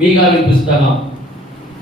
மீகாவின் புஸ்தகம்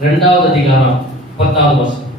2வது அதிகாரம் 10வது வசனம்.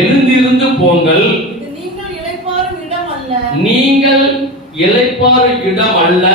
எழுந்திருந்து போங்கள், நீங்கள் இளைப்பாறும் இடம் அல்ல, நீங்கள் இளைப்பாறும் இடம் அல்ல,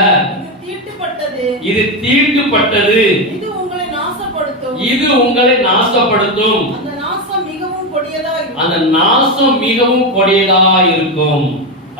இது தீட்டுப்பட்டது, இது உங்களை நாசப்படுத்தும், இது உங்களை நாசப்படுத்தும், அந்த நாசம் மிகவும் கொடியதா இருக்கும், அந்த நாசம் மிகவும் கொடியதா இருக்கும்.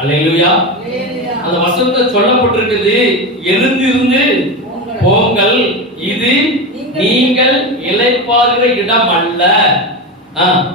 அல்லேலூயா. அந்த வசனத்துல சொல்லப்பட்டிருக்குது, எழுந்திருந்து போங்கள், இது நீங்கள் இளைப்பாறுகிற இடம் அல்ல,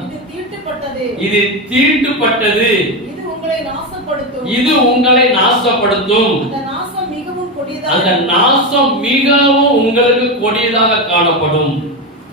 இது தீட்டுப்பட்டது, இது தீட்டுப்பட்டது, இது உங்களை நாசப்படுத்தும், இது உங்களை நாசப்படுத்தும், அந்த நாசம் மிகவும் கொடியதா, அந்த நாசம் மிகவும் உங்களுக்கு கொடியதாக காணப்படும்.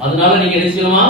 அதனால நீங்க என்ன செய்யணுமா?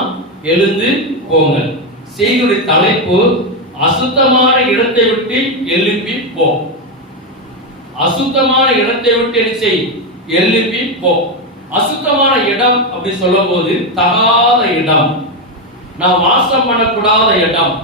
எழுந்து போங்கள். செய்தியுடைய தலைப்பு அசுத்தமான இடத்தை விட்டு எழுப்பி போ. அசுத்தமான இடத்தை விட்டு என்ன செய்? எழுப்பி போ. அசுத்தமான இடம் அப்படி சொல்லும் போது தகாத இடம், நாம் வாசம் பண்ணக்கூடாத இடம்,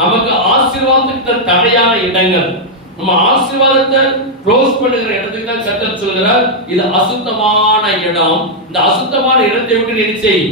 நமக்கு ஆசீர்வாதத்துக்கு தடையான இடங்கள், நம்ம ஆசீர்வாதத்தை க்ளோஸ் பண்ணுகிற இடத்துக்கு தான் கர்த்தர் சொல்கிறார், இது அசுத்தமான இடம். இந்த அசுத்தமான இடத்தை விட்டு என்ன செய்?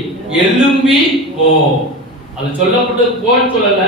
எழும்பி போ. அது சொல்லப்பட்டது போல் சொல்லல,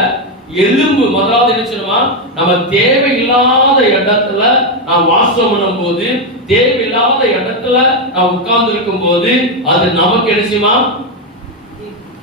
எலும்பு. முதலாவது என்ன செய்யணுமா? நம்ம தேவையில்லாத இடத்துல நாம் வாசம் பண்ணும் போது, தேவையில்லாத இடத்துல நாம் உட்கார்ந்து இருக்கும் போது, அது நமக்கு என்ன செய்யுமா?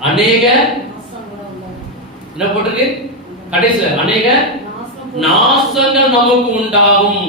அநேக என்ன போட்டிருக்கு கடைசியில? அநேக நாசங்கள் நமக்கு உண்டாகும்,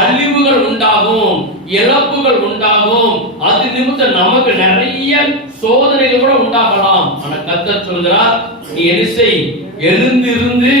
அழிவுகள் உண்டாகும், இழப்புகள் உண்டாகும். அது நிமித்தம் நமக்கு நிறைய சோதனைகள் கூட உண்டாகலாம். ஆனா கர்த்தர் சொல்கிறார், நீ என்ன செய்? எழுந்திருந்து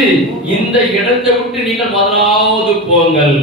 இந்த இடத்தை விட்டு நீங்கள் முதலாவது போங்கள்.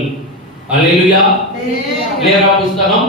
அல்லேலூயா. லேவியா புஸ்தகம்,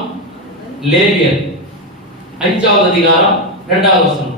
லேவியர் 5வது அதிகாரம் 2வது வசனம்.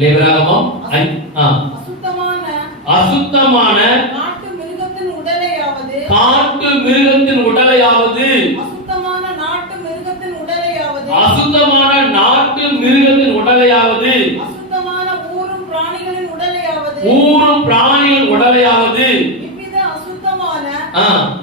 லேவியராகமம் அசுத்தமான காட்டு மிருகத்தின் உடலையாவது, காட்டு மிருகத்தின் உடலையாவது, அசுத்தமான நாட்டு மிருகத்தின் உடலையாவது, அசுத்தமான நாட்டு மிருகத்தின் உடலையாவது, அசுத்தமான ஊரும் பிராணிகளின் உடலையாவது, ஊரும் பிராணிகளின் உடலையாவது, இவ்வித அசுத்தமான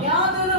யாதொரு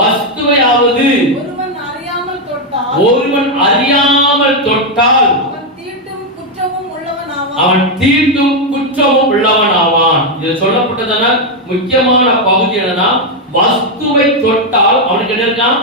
வஸ்துவையாவது ஒருவன் அறியாமல் தொட்டால், ஒருவன் அறியாமல் தொட்டால் அவன் தீட்டும் குற்றமும் உள்ளவனாவான், அவன் தீட்டும் குற்றமும் உள்ளவனாவான். இது சொல்லப்பட்டதான முக்கியமான பகுதி என்னன்னா, வஸ்துவை தொட்டால் அவனுக்கு என்ன இருக்கான்?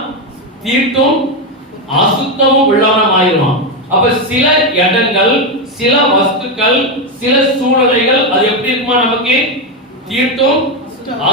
தீட்டும் அசுத்தமும் உள்ளவனும் ஆயிடுவான். அப்ப சில இடங்கள், சில வஸ்துக்கள், சில சூழ்நிலைகள் அது எப்படி இருக்குமா? நமக்கு தீட்டும்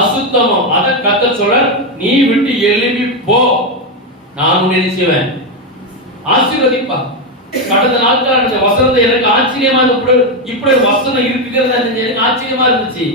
அசுத்தமும். அத கர்த்தர் சொல்ற, நீ விட்டு எழுப்பி போ, நான் உன்னை செய்வேன், ஆசீர்வதிப்பா. கடந்த நாட்கள் அந்த வசனத்தை எனக்கு ஆச்சரியமா இருந்தது. இப்படி ஒரு வசனம் இருக்குங்கிறது எனக்கு ஆச்சரியமா இருந்துச்சு.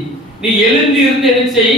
நீ எழுந்து இருந்து என்ன செய்?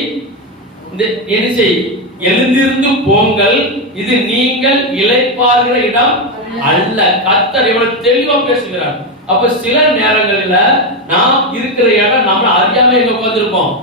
என்ன செய்? எழுந்திருந்து போங்கள், இது நீங்கள் இளைப்பாறுகிற இடம் அல்ல. கர்த்தர் இவ்வளவு தெளிவா பேசுகிறார். அப்ப சில நேரங்களில நாம் இருக்கிற இடம் நம்ம அறியாம எங்க உட்கார்ந்திருப்போம்?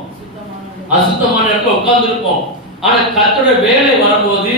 அசுத்தமான இடத்துல உட்கார்ந்திருப்போம். ஆனா கர்த்தருடைய வேலை வரும்போது,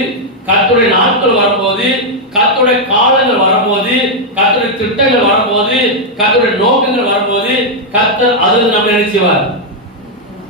கர்த்தருடைய நாட்கள் வரும்போது, கர்த்தருடைய காலங்கள் வரும்போது, கர்த்தருடைய திட்டங்கள் வரும்போது, கர்த்தருடைய நோக்கங்கள் வரும்போது, கர்த்தர் அதில் நம்ம என்ன செய்வார்?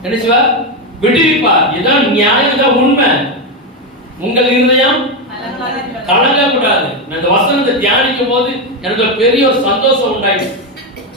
என்ன செய்வார்? விடுவிப்பார். இதுதான் நியாயம், இதுதான் உண்மை. உங்கள் இருதயம் கலங்கக்கூடாது. இந்த வசனத்தை தியானிக்கும் போது எனக்கு ஒரு பெரிய ஒரு சந்தோஷம் உண்டாயிடுச்சு,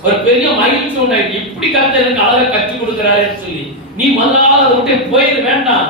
ஒரு பெரிய மகிழ்ச்சி உண்டாயிடுச்சு. இப்படி கர்த்தர் எனக்கு அழகா கற்றுக் கொடுக்கிறாருன்னு சொல்லி நீ முதலாவது அதை விட்டு போயிட வேண்டாம்.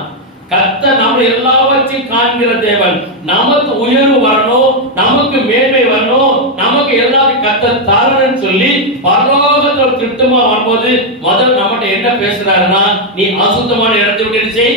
கர்த்தர் நம்ம எல்லாவற்றையும் காண்கிற தேவன். நமக்கு உயர்வு வரணும், நமக்கு மேன்மை வரணும், நமக்கு எல்லாத்தையும் கர்த்தர் தரணும்னு சொல்லி பரலோகத்துல ஒரு திட்டமா வரும்போது முதல்ல நம்மகிட்ட என்ன பேசுறாருன்னா, நீ அசுத்தமான இடத்தை விட்டு என்ன செய்?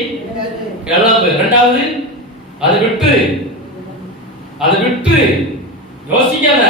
கிளம்பு. இரண்டாவது, அதை விட்டு யோசிக்காத,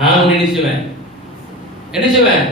நான் நினைச்சுவேன், என்ன செய்வேன்?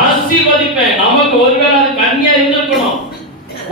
ஆசீர்வதிப்பேன். நமக்கு ஒருவேளை அது கண்ணியா இருந்திருக்கணும்,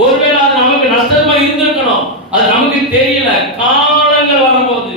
ஒருவேளை அது நமக்கு நஷ்டமா இருந்திருக்கணும், அது நமக்கு தெரியல. காலங்கள் வரும்போது,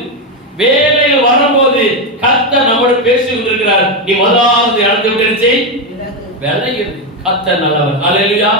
வேலைகள் வரும்போது கர்த்தர் நம்மோடு பேசி கொண்டிருக்கிறார். நீ முதலாவது இடத்தை விட்டு செய், விலகிறது. கர்த்தர் நல்லவர். ஹல்லேலூயா.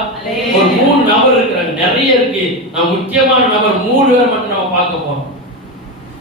ஒரு 3 நபர் இருக்கிறாங்க, நிறைய இருக்கு. நான் முக்கியமான நபர் 3 பேர் மட்டும் நம்ம பார்க்க போறோம்.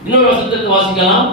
இன்னொரு வசனத்தை வாசிக்கலாம்.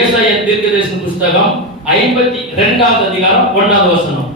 ஏசாயா தீர்க்கதரிசன புஸ்தகம் 52வது அதிகாரம் 1வது வசனம்.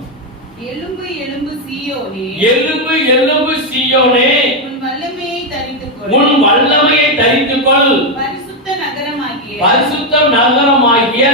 எழும்பு எழும்பு சீயோனே, எழும்பு எழும்பு சீயோனே, உன் வல்லமையை தரித்துக்கொள், உன் வல்லமையை தரித்துக்கொள். பரிசுத்த நகரமாகிய பரிசுத்த நகரமாகிய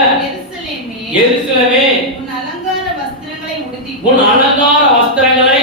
எருசலேமே உன் அலங்கார வஸ்திரங்களை உடுத்திக்கொள். உன் அலங்கார வஸ்திரங்களை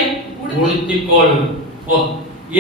உடுத்திக்கொள்.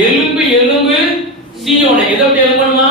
எலும்பு எலும்பு சீயோனே, எதை விட்டு எழும்பணுமா?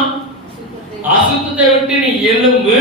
அசுத்தத்தை விட்டு நீ எலும்பு.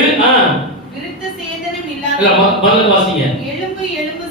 விருத்த சேதனம் இல்லாத இல்ல, முதல்ல வாசிங்க. எலும்பு எலும்பு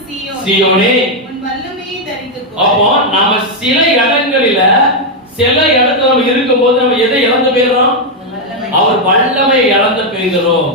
சீயோனே உன் வல்லமையை தரித்துக்கொள். அப்போ நாம சில இடத்துல நம்ம இருக்கும்போது நம்ம எதை இழந்து போயிடுறோம்? அவர் வல்லமையை இழந்து போகிறோம்,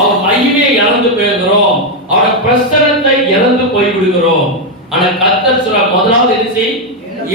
அவர் மகிமையை இழந்து போகிறோம், அவருடைய பிரசன்னத்தை இழந்து போய் விடுகிறோம். ஆனா கர்த்தர் சொல்றார், முதலாவது என்ன செய்?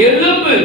எலும்பு.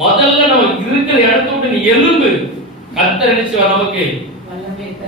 முதல்ல நம்ம இருக்கிற இடத்தை விட்டு நீ எலும்பு. கர்த்தர் என்ன செய்வார்? நமக்கு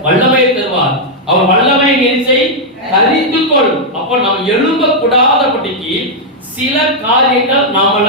வல்லமையை தருவார். அவர் வல்லமையை என்ன செய்? தரித்துக்கொள். அப்ப நம்ம எழும்ப கூடாதபடிக்கு சில காரியங்கள் நம்மள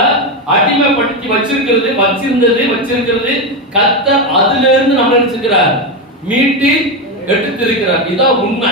அடிமைப்படுத்தி வச்சிருக்கிறது கர்த்தர் அதுல இருந்து நம்ம நினைச்சிருக்கிறார், மீட்டு எடுத்திருக்கிறார். இதான் உண்மை.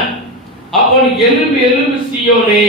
அப்போ எலும்பு எலும்பு சீயோனே.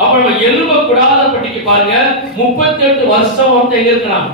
அப்ப நம்ம எழும்ப கூடாதபடிக்கு பாருங்க, 38 வருஷம் வந்து எங்க இருக்கலாம்?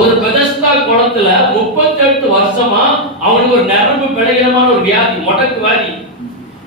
ஒரு பெதஸ்தா குளத்துல 38 வருஷமா அவனுக்கு ஒரு நரம்பு பிழைகரமான ஒரு வியாதி, முடக்கு வியாதி.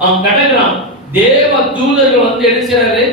அவன் கிடக்குறான். தேவ தூதர்கள் வந்து என்ன செய்யறாரு?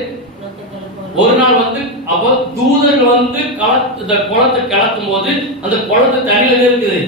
ஒரு நாள் வந்து அப்ப தூதர்கள் வந்து இந்த குளத்தை கலக்கும் போது அந்த குளத்து தண்ணியில இருக்குது,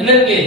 என்ன இருக்கு?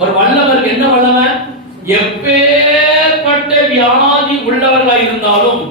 ஒரு வல்லமை இருக்கு. என்ன வல்லமை? எப்பேற்பட்ட வியாதி உள்ளவர்களாக இருந்தாலும்,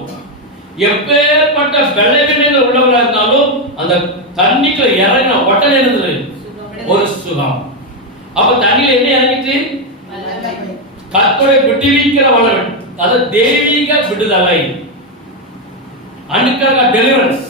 எப்பேற்பட்ட பலவீனங்கள் உள்ளவர்களாக இருந்தாலும் அந்த தண்ணிக்குள்ள இறங்கின உடனே இருந்தது ஒரு சுகம். அப்ப தண்ணியில என்ன இறங்கிட்டு? கர்த்தரை விடுவிக்கிற வல்லமை, அது தெய்வீக விடுதலை. அன்னைக்காக டெலிவரன்ஸ்,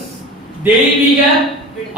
தெய்வீக,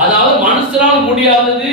அதாவது மனுஷனால் முடியாதது,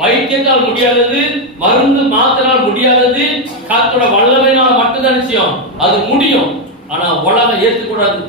வைத்தியத்தால் முடியாதது, மருந்து மாத்திரால் முடியாதது, கர்த்தரோட வல்லமையினால் மட்டும்தான் நிச்சயம் அது முடியும். ஆனா உலகம் ஏற்றுக்கூடாது.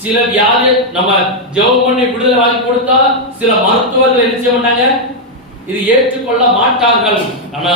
சில வியாதி நம்ம ஜெபம் பண்ணி விடுதலை வாங்கி கொடுத்தா சில மருத்துவர்கள் என்ன செய்ய மாட்டாங்க, இது ஏற்றுக்கொள்ள மாட்டார்கள். ஆனா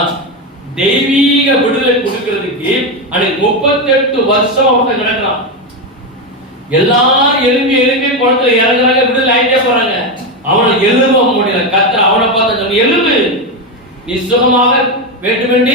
தெய்வீக விடுதலை கொடுக்கிறதுக்கு அன்னைக்கு 38 வருஷம் அவங்க நடக்கலாம். எல்லாரும் எழுப்பி குளத்துல இறங்குறாங்க, விடுதலை ஆயிட்டே போறாங்க. அவனை எழும்ப முடியல. கர்த்தர் அவனை பார்த்து சொன்ன, எழும்பு, நீ சுகமாக வேண்டுமென்று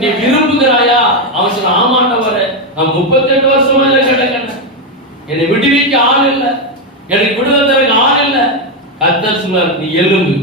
நீ விரும்புகிறாயா? அவன் சொன்ன, ஆமாண்டவரே, நான் 38 வருஷமா கிடக்கிறேன், என்னை விடுவிக்க ஆள் இல்ல, எனக்கு விடுதலை தர ஆள் இல்ல. கர்த்தர் சொன்னார், நீ எழும்பு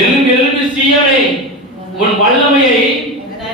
எலும்பு எலும்பு சீயோனே உன் வல்லமையை.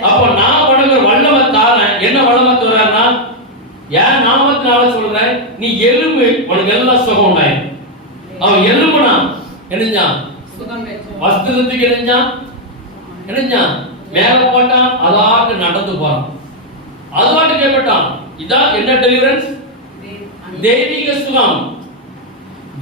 அப்ப நான் உனக்கு வல்லமை தாரேன். என்ன வல்லமை தர்றாருன்னா, ஏன் நாமத்தினால சொல்றேன், நீ எலும்பு, உனக்கு எல்லாம் சுகம் உண்டாய். அவன் எலும்புனா என்னஞ்சான்? வஸ்திரத்துக்கு என்னஞ்சான்? மேல போட்டான், அதாட்டு நடந்து போறான், அதுவாட்டு கேட்பட்டான். இதான் என்ன டெலிவரன்ஸ்? தெய்வீக சுகம்.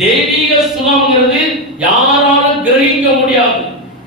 தெய்வீக சுகம்ங்கிறது யாராலும் கிரகிக்க முடியாது,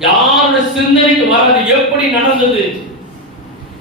யாரோட சிந்தனைக்கு வராது. எப்படி நடந்தது,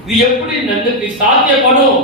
இது எப்படி நடந்து சாத்தியப்படும்,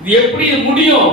இது எப்படி முடியும்?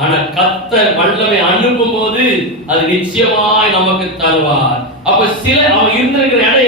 ஆனா கர்த்தர் வல்லமை அனுப்பும் போது அது நிச்சயமாய் நமக்கு தருவார். அப்ப சில அவன் இருந்திருக்கிற இடம்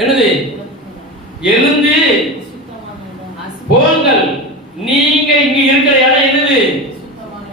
என்னது? எழுந்து போங்கள், நீங்க இங்க இருக்கிற இடம் என்னது?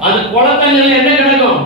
அது குளத்தங்கள்ல என்ன கிடக்கும்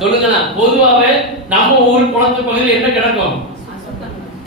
சொல்லுங்க. பொதுவாவே நம்ம ஊர் குளத்து பகுதியில் என்ன கிடக்கும்?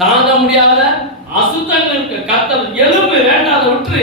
தாங்க முடியாத அசுத்தங்கள் இருக்கு. கர்த்தர் எழும்பு, வேண்டாம், அதை விட்டு,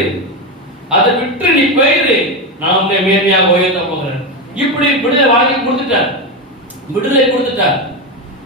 அதை விட்டு நீ போயிரு, நான் மேன்மையாக உயர்த்த போகிறேன். இப்படி விடுதலை வாங்கி கொடுத்துட்டார்.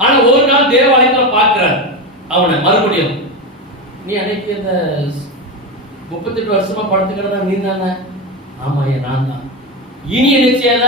ஆனா ஒரு நாள் தேவாலயத்துல பார்க்கிறார் அவனை மறுபடியும். நீ அன்னைக்கு இந்த 38 வருஷமா படுத்துக்கிறதா நீ தானே? ஆமா, நான் தான். இனி என்ன செய்யாத?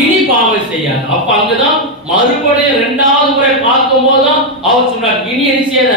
இனி பாவம் செய்யாத. அப்ப அங்கதான் மறுபடியும் 2வது முறை பார்க்கும் போதுதான் அவர் சொன்னார், இனி என்ன செய்யாத?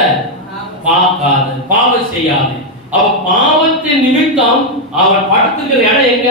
பார்க்காத, பாவம் செய்யாது. அப்ப பாவத்தின் நிமித்தம் அவன் படுத்துக்கிற இடம் எங்க?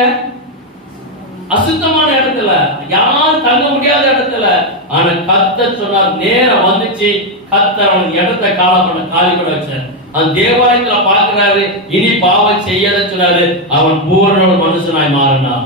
அசுத்தமான இடத்துல, யாரும் தங்க முடியாத இடத்துல. ஆனா கர்த்தர் சொன்னார், நேரம் வந்துச்சு, கர்த்தர் அவன் இடத்தை காலி பண்ண வச்சார். அந்த தேவாலயத்துல பார்க்கிறாரு, இனி பாவம் செய்யாத சொன்னாரு. அவன் பூரண மனுஷனாய் மாறினான்.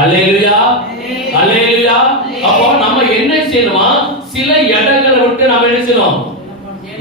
அல்லேலூயா, அல்லேலூயா. அப்போ நம்ம என்ன செய்யணுமா? சில இடங்களை விட்டு நம்ம என்ன செய்யணும்?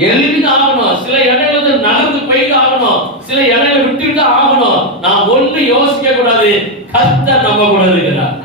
எழுதி ஆகணும். சில இடங்களை நகர்ந்து போயிட்டு ஆகணும். சில இடங்களை விட்டுட்டு ஆகணும். நான் ஒண்ணு யோசிக்க கூடாது, கர்த்தர் நம்ம கூட இருக்கிறார்.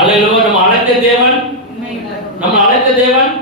அல்லேலூயா. நம்ம அழைத்த தேவன் நம்ம அழைத்த தேவன்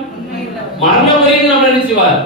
மரண வரைக்கும் நம்ம நினைச்சுவார்,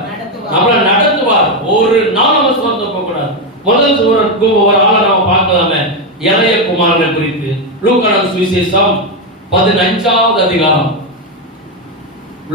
நம்மளை நடத்துவார். ஒரு நாள் நம்ம சோர்ந்து போக கூடாது. முதல் ஒரு ஆளை நம்ம பார்க்கலாமே, இளைய குமாரனை குறித்து. லூக்கா சுவிசேஷம் 15வது அதிகாரம்,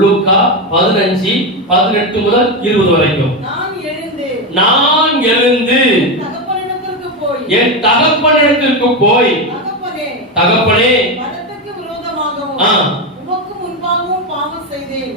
லூக்கா 15:18 முதல் 20 வரைக்கும். நான் எழுந்து என் தகப்பனிடத்திற்கு போய், தகப்பனே மரணத்துக்கு விரோதமாகவும் உமக்கு முன்பாகவும் பாவம் செய்தேன்.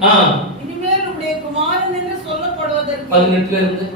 இனிமேல் உம்முடைய குமாரன் என்று சொல்லப்படுவதற்கு 18ல இருந்து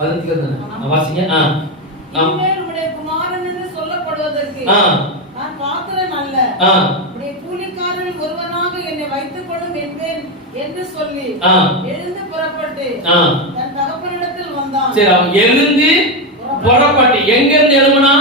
18ல இருந்து வாசிங்க. இனிமேல் உம்முடைய குமாரன் என்று சொல்லப்படுவதற்கு நான் பாத்திரன் அல்ல, உம்முடைய கூலிக்காரரில் ஒருவனாக என்னை வைத்துக் கொள்ளும் என்பேன் என்று சொல்லி எழுந்து புறப்பட்டு தன் தகப்பனிடத்தில் வந்தான். சரி, அவன் எழுந்து புறப்பட்டு எங்க இருந்து எழும்புனா?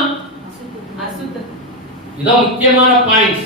இதான் முக்கியமான பாயிண்ட்.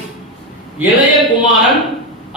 இளைய குமாரன்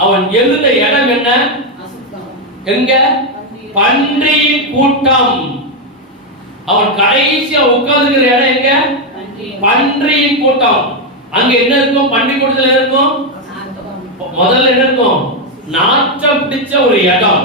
அவன் எழுந்த இடம் என்ன? எங்க? பன்றியின் கூட்டம். அவன் கடைசியா உட்கார்ந்துக்கிற இடம் எங்க? பன்றியின் கூட்டம். அங்க என்ன இருக்கும்? பன்றி கூட்டத்துல இருக்கும். முதல்ல என்ன இருக்கும்? நாற்றம் பிடிச்ச ஒரு இடம்.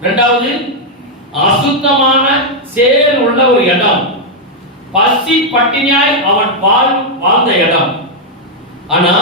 இரண்டாவது அசுத்தமான சேர் உள்ள ஒரு இடம். பசி பட்டினியாய் அவன் வாழ்ந்த இடம். ஆனா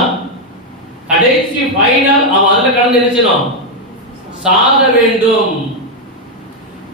கடைசி ஃபைனல் அவன் அதுல கடந்து நினைச்சனும் சாக வேண்டும்.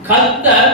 கர்த்தர்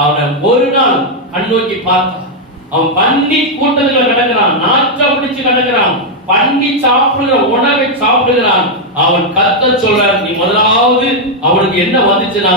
அவனை ஒரு நாள் கண்ணோக்கி பார்த்தான். அவன் பன்றி கூட்டத்துல கிடக்கிறான், நாற்றம் பிடிச்சு கிடக்கிறான், பன்றி சாப்பிடுகிற உணவை சாப்பிடுகிறான். அவன் கர்த்தர் சொல்றார், நீ முதலாவது அவனுக்கு என்ன வந்துச்சுன்னா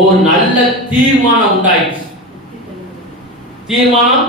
ஒரு நல்ல தீர்மானம் உண்டாயிடுச்சு. தீர்மானம்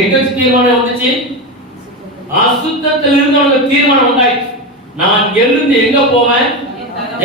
எங்க தீர்மானம் வந்துச்சு? அசுத்தத்தில் இருந்து அவனுக்கு தீர்மானம் உண்டாயிடுச்சு. நான் எழுந்து எங்க போவேன்?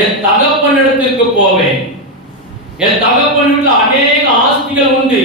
என் தகப்பனிடத்திற்கு போவேன். என் தகப்பன் வீட்டுல அநேக ஆஸ்திகள் உண்டு,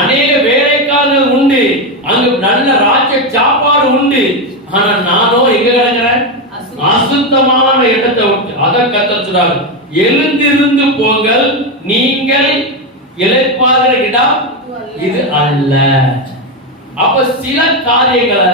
அநேக வேலைக்காரர்கள் உண்டு, அங்கு நல்ல ராஜ்ய சாப்பாடு உண்டு. ஆனா நானோ எங்க கிடக்கிறேன்? அசுத்தமான இடத்தை விட்டு. அதை கர்த்தர் சொல்றாரு, எழுந்திருந்து போங்கள், நீங்கள் இளைப்பாறுகிற இடம் இது அல்ல. அப்ப சில காரியங்களை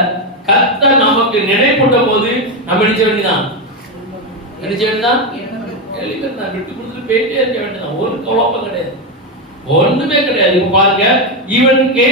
கர்த்தர் நமக்கு நினைப்பூட்ட போது நம்ம நினைச்ச வேண்டியதான், விட்டு கொடுத்து போயிட்டே இருக்க வேண்டியதான். ஒரு குழப்பம் கிடையாது, ஒண்ணுமே கிடையாது. இப்ப பாருங்க, இவனுக்கு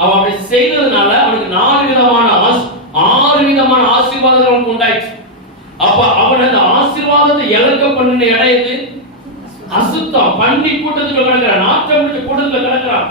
அவன் அப்படி செய்ததுனால அவனுக்கு 6 விதமான ஆசீர்வாதங்கள் உண்டாயிடுச்சு. அப்ப அவன் அந்த ஆசீர்வாதத்தை இழக்க பண்ணின இடம் எது? அசுத்தம். பன்றி கூட்டத்துல கிடக்கிறான், நாற்றம் பிடிச்ச கூட்டத்துல கிடக்கிறான்.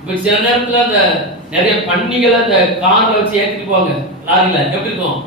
இப்ப சில நேரத்துல அந்த நிறைய பன்னிகளை அந்த கார்ல வச்சு ஏற்றிட்டு போவாங்க, லாரில. எப்படி இருக்கும்?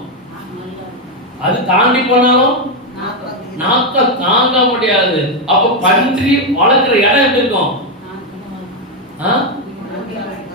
அது தாண்டி போனாலும் நாக்கம் தாங்க முடியாது. அப்ப பன்றி வளர்க்கிற இடம் எப்படி இருக்கும்?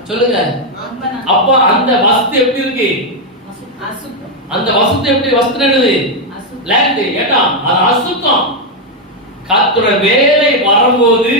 சொல்லுங்க. அப்ப அந்த வஸ்து எப்படி இருக்கு? அந்த வஸ்து எப்படி? வஸ்து என்னது? லேண்ட், இடம். அது அசுத்தம். கர்த்தருடைய வேலை வரும்போது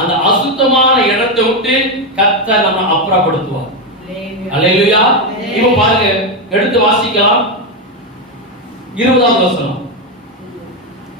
அந்த அசுத்தமான இடத்தை விட்டு கர்த்தர் நம்ம அப்புறப்படுத்துவார். அல்லேலூயா. இப்போ பாருங்க, எடுத்து வாசிக்கலாம். 20வது வசனம்,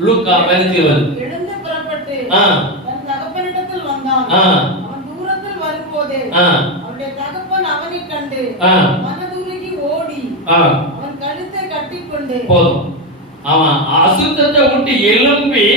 லூக்கா 15:20. எழுந்து புறப்பட்டு தன் தகப்பனிடத்தில் வந்தான். அவன் தூரத்தில் வரும்போதே அவனுடைய தகப்பன் அவனை கண்டு மனதுருகி ஓடி அவன் கழுத்தை கட்டிக்கொண்டு, போதும், அவன் அசுத்தத்தை விட்டு எழும்பி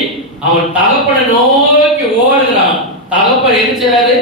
அவன் தகப்பனை நோக்கி ஓடுகிறான். தகப்பன் என்ன செய்றாரு?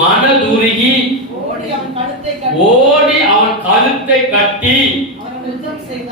மனதுருகி ஓடி அவன் கழுத்தை கட்டி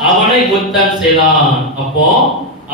அவனை முத்தம் செய்தான். அப்போ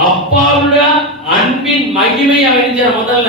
அப்பாவுடைய அன்பின் மகிமை அவன் முதல்ல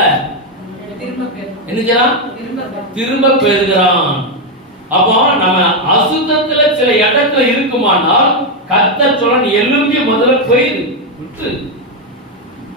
திரும்ப பெறுகிறான். அப்போ நம்ம அசுத்தத்துல சில இடத்துல இருக்குமானால் கர்த்தர் சொல்ல, எழும்பி முதல்ல போயிரு, விட்டு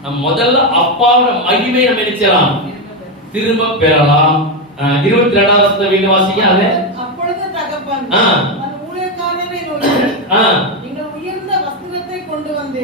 நம்ம முதல்ல அப்பாவோட மகிமை நம்ம நினைச்சலாம் திரும்ப பெறலாம். 22வது வசனத்தை வீட்டு வாசிங்க. அப்பொழுது தகப்பன் தன் ஊழியக்காரரை நோக்கி, நீங்கள் உயர்ந்த வஸ்திரத்தை கொண்டு வந்து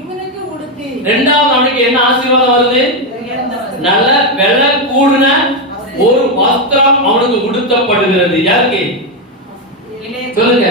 இவனுக்கு உடுத்தி. இரண்டாவது அவனுக்கு என்ன ஆசீர்வாதம் வருது? நல்ல வெள்ளை கூடுன ஒரு வஸ்திரம் அவனுக்கு உடுத்தப்படுகிறது. யாருக்கு? சொல்லுங்க.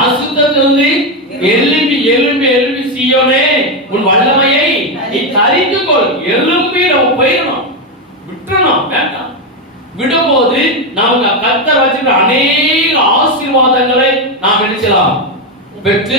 அசுத்தத்திலிருந்து எழும்பி எழும்பி எழும்பி சீயோனே உன் வல்லமையை நீ தரித்துக்கொள். எழும்பி நம்ம போயிடணும், விட்டுறணும், வேண்டாம். விடும்போது நமக்கு கர்த்தர் வச்சிருக்கிற அநேக ஆசீர்வாதங்களை நாம் நினைச்சலாம் பெற்று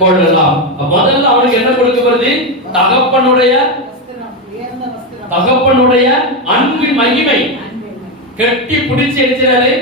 கொள்ளலாம். முதல்ல அவனுக்கு என்ன கொடுக்கப்படுது? தகப்பனுடைய தகப்பனுடைய அன்பின் மகிமை. கட்டி பிடிச்சு எடுக்கிறாரு,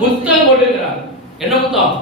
முத்தம் கொடுக்கிறார். என்ன முத்தம்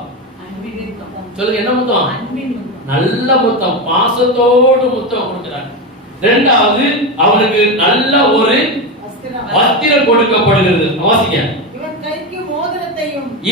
சொல்லுங்க? என்ன முத்தம்? நல்ல முத்தம், பாசத்தோடு முத்தம் கொடுக்கிறார். இரண்டாவது, அவனுக்கு நல்ல ஒரு வஸ்திரம் கொடுக்கப்படுகிறது. வாசிங்க.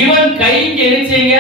இவன் கைக்கு என்ன செய்யுங்க?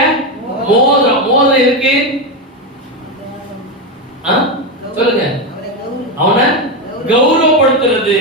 மோதிரம். மோதிரம் இருக்கு சொல்லுங்க. அவனை கௌரவப்படுத்துறது.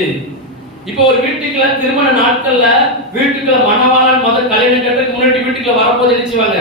இப்ப ஒரு வீட்டுக்குள்ள திருமண நாட்கள்ல வீட்டுக்குள்ள மணவாளன் முதல் கல்யாணம் கட்டுறதுக்கு முன்னாடி வீட்டுக்குள்ள வரும்போது என்ன செய்வாங்க?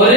ஒரு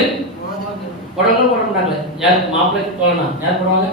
புடவை போட மாட்டாங்க. யாருக்கு? மாப்பிள்ளைக்கு போடலாம். யார் போடுவாங்க?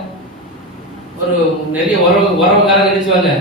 ஒரு நிறைய உறவுக்காரங்க நினைச்சுவாங்க,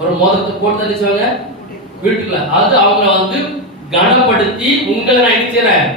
ஒரு மோதிரத்தை போட்டு நினைச்சுவாங்க வீட்டுக்குள்ள. அது அவங்கள வந்து கனப்படுத்தி, உங்களை நான் நினைச்சேன்,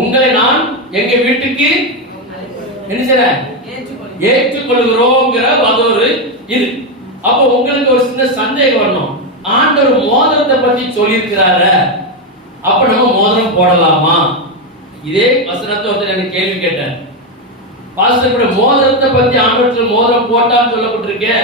உங்களை நான் எங்க வீட்டுக்கு நினைச்சேன் ஏற்றுக்கொள்கிறோங்கிற அது ஒரு இது. அப்ப உங்களுக்கு ஒரு சின்ன சந்தேகம் வரணும், ஆண்டவர் மோதிரத்தை பத்தி சொல்லி இருக்கிறாரு, அப்ப நம்ம மோதிரம் போடலாமா? இதே வசனத்தை ஒருத்தர் எனக்கு கேள்வி கேட்டார், பாஸ்டர் கூட மோதிரத்தை பத்தி ஆண்டவர்கள் மோதிரம் போட்டான்னு சொல்லப்பட்டிருக்கே,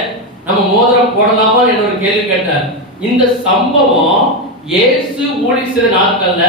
நம்ம மோதிரம் போடலாமா என்ற ஒரு கேள்வி கேட்டார். இந்த சம்பவம் இயேசு ஊழிய செய்த நாட்கள்ல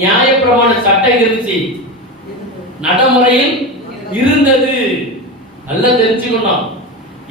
நியாயப்பிரமாண சட்டம் இருந்துச்சு, நடைமுறையில் இருந்தது. நல்லா தெரிஞ்சுக்கணும்.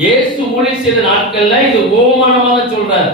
இயேசு ஊழிய செய்த நாட்கள்ல இது ஓமானமா சொல்றார்,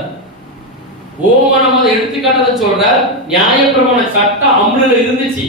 ஓமானமா எடுத்துக்காட்டத சொல்றார். நியாயப்பிரமாண சட்டம் அமலுல இருந்துச்சு.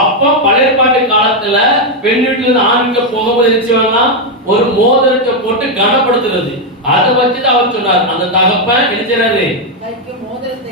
அப்ப பழைய பாட்டு காலத்துல பெண் வீட்டுல இருந்து ஆண் வீட்டுக்கு போகும்போது இருந்துச்சுன்னா ஒரு மோதிரத்தை போட்டு கனப்படுத்துறது. அதை வச்சுதான் அவர் சொன்னார், அந்த தகப்பன் நினைச்சாரு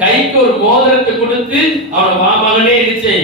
கைக்கு ஒரு மோதிரத்தை கொடுத்து அவனை வா மகனே நினைச்சே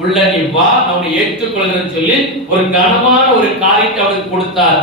உள்ள நீ வா, அவனை ஏற்றுக்கொள்கிறேன்னு சொல்லி ஒரு கனமான ஒரு காரியத்தை அவனுக்கு கொடுத்தார்.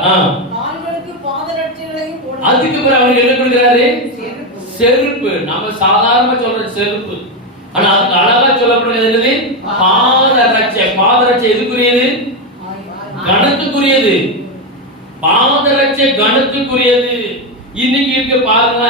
அதுக்கு பிறகு அவனுக்கு என்ன கொடுக்கிறாரு? செருப்பு. நம்ம சாதாரணமா சொல்ற செருப்பு, ஆனா அதுக்கு அழகா சொல்லப்படுறது என்னது? பாதரட்சை. பாதரட்சை எதுக்குரியது? கணக்குக்குரியது. பாதரட்சை கணக்குக்குரியது. இன்னைக்கு இருக்க பாருங்க,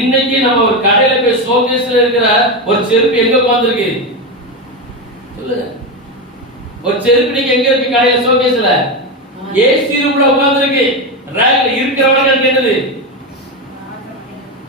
இன்னைக்கு நம்ம ஒரு கடையில போய் ஷோகேஸ்ல இருக்கிற ஒரு செருப்பு எங்க உட்கார்ந்திருக்கு சொல்லுங்க? ஒரு செருப்பு நீங்க எங்க இருக்கு? கடையில ஷோகேஸ்ல ஏசி ரூம்ல உட்கார்ந்திருக்கு. ரேக்ல இருக்கிறவங்க என்னது?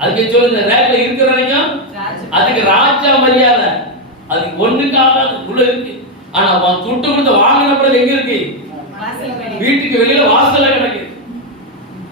அதுக்கு சொல்லுங்க, ரேக்ல இருக்கிறவங்க அதுக்கு ராஜா மரியாதை. அதுக்கு ஒண்ணுக்காக உள்ள இருக்கு. ஆனா துட்டு கொடுத்து வாங்கின பிறகு எங்க இருக்கு? வீட்டுக்கு வெளியில வாசல்ல கிடக்கு.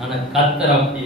ஆனா கர்த்தர் அப்படி,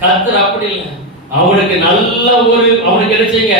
கர்த்தர் அப்படி இல்லை. அவனுக்கு நல்ல ஒரு, அவனுக்கு என்ன செய்யுங்க?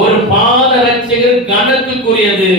ஒரு பாதரட்சைகள் கணக்குக்குரியது.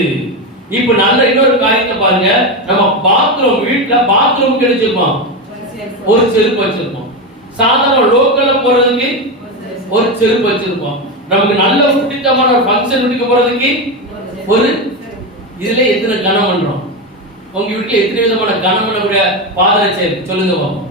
இப்ப நல்ல இன்னொரு காரியத்தை பாருங்க, நம்ம பாத்ரூம், வீட்டுல பாத்ரூம் கிடைச்சிருப்போம், ஒரு செருப்பு வச்சிருப்போம். சாதாரண லோக்கல்ல போறதுக்கு ஒரு செருப்பு வச்சிருப்போம். நமக்கு நல்ல பிடித்தமான ஒரு ஃபங்க்ஷன் வீட்டுக்கு போறதுக்கு ஒரு, இதுல எத்தனை கனம் பண்றோம்? உங்க வீட்டுல எத்தனை விதமான கனம் பண்ணக்கூடிய பாதரட்சை சொல்லுங்க பாப்போம்.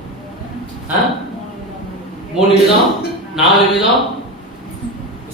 3 விதம், 4 விதம்.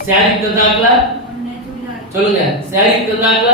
சாரி தந்தாக்கல சொல்லுங்க, சாரி தந்தாக்கல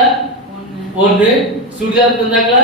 1, சுடிதார் தந்தாக்கல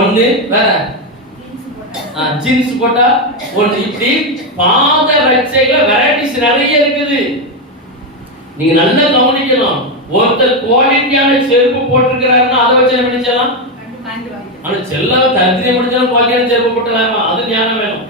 1, வேற ஜீன்ஸ் போட்டா 1. இப்படி பாதரட்சைகள வெரைட்டிஸ் நிறைய இருக்குது. நீங்க நல்லா கவனிக்கணும். ஒருத்தர் குவாலிட்டியான செருப்பு போட்டிருக்கிறாருன்னா அதை வச்சு என்ன பண்ணிச்சலாம்? ஆனா செல்ல தரித்திரை முடிச்சாலும் குவாலிட்டியான செருப்பு போட்டலாமா? அது ஞானம் வேணும்.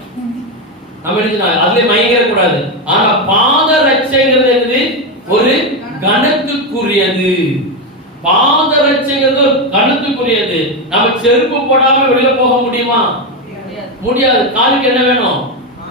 நம்ம என்ன அதுல மயங்கிற கூடாது. ஆனா பாதரட்சைங்கிறது என்னது? ஒரு கணக்குக்குரியது. பாதரட்சைங்கிறது ஒரு கணக்குக்குரியது. நம்ம செருப்பு போடாம வெளியில போக முடியுமா? முடியாது. காலுக்கு என்ன வேணும்?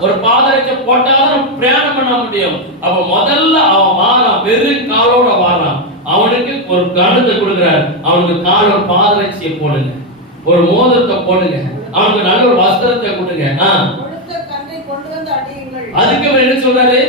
ஒரு பாதரட்சை போட்டாதான் பிரயாணம் பண்ண முடியும். அப்ப முதல்ல அவன் வாரான், வெறும் காலோட வாரான். அவனுக்கு ஒரு கணத்தை கொடுக்கிறார். அவனுக்கு கால் ஒரு பாதரட்சியை போடுங்க, ஒரு மோதிரத்தை போடுங்க, அவனுக்கு நல்ல ஒரு வஸ்திரத்தை கொடுங்க. அதுக்கு என்ன சொல்றாரு?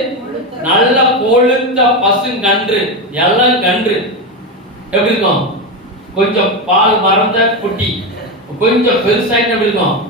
நல்ல கொழுத்த பசுங்கன்று, எல்லாம் கன்று எப்படி இருக்கும்? கொஞ்சம் பால் மறந்த குட்டி, கொஞ்சம் பெருசாயிட்டு எப்படி இருக்கும்?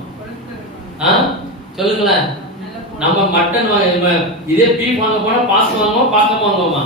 சொல்லுங்களேன். நம்ம மட்டன் இதே பீஃப் வாங்க போனா பாஸ் வாங்குவோம், பாக்க வாங்குவோமா?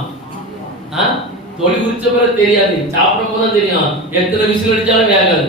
தொழில் குறிச்ச பிறகு தெரியாது, சாப்பிடும் போது தெரியும். எத்தனை விசில் அடிச்சாலும் வேகாது,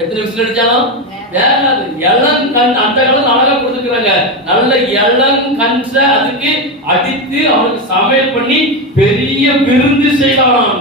எத்தனை விசில் அடிச்சாலும் வேகாது. எல்லாம் கண் அந்த காலத்துல அழகா கொடுத்துக்கிறாங்க. நல்ல எல்லாம் கஞ்ச அதுக்கு அடித்து அவனுக்கு சமையல் பண்ணி பெரிய விருந்து செய்யலாம்.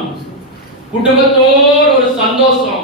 குடும்பத்தோடு ஒரு சந்தோஷம்,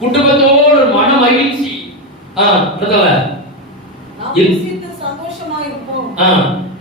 குடும்பத்தோடு ஒரு மன மகிழ்ச்சி. பிரதல நாம் புசித்து சந்தோஷமாயிருப்போம்.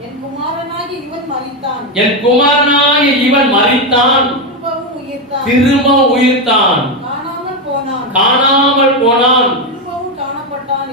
என் குமாரனாகிய இவன் மரித்தான், என் குமாரனாகிய இவன் மரித்தான், திரும்பவும் உயிர்த்தான், திரும்பவும் உயிர்த்தான், காணாமல் போனான், காணாமல் போனான், திரும்பவும் காணப்பட்டான்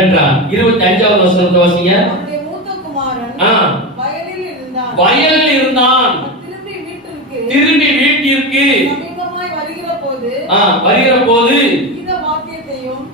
என்றான். 25வது வசனத்தை வாசிங்க. அவனுடைய மூத்த குமாரன் வயலில் இருந்தான், வயலில் இருந்தான், திரும்பி வீட்டிற்கு சமீபமாய் வருகிற போது கீத வாத்தியத்தையும்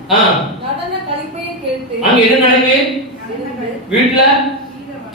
நடன களிப்பையும் கேட்டு, அங்க என்ன நடக்கு? வீட்டுல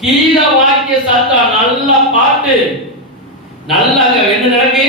கீத வாக்கிய சத்தம், நல்ல பாட்டு, நல்ல என்ன நடக்கு?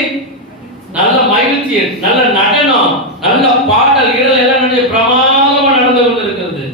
நல்ல மகிழ்ச்சி, நல்ல நடனம், நல்ல பாடல், இடல் எல்லாம் நடந்து பிரமாதமா நடந்து கொண்டிருக்கிறது.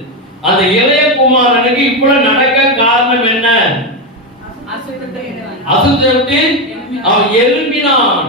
அந்த இளைய குமாரனுக்கு இப்படி நடக்க காரணம் என்ன? அசுத்தத்தை விட்டு அவன் எழும்பினான்.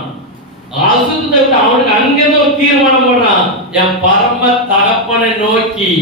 அசுத்தத்தை விட்டு அவனுக்கு அங்கிருந்து ஒரு தீர்மானம் பண்றான், என் பரம தகப்பனை நோக்கி.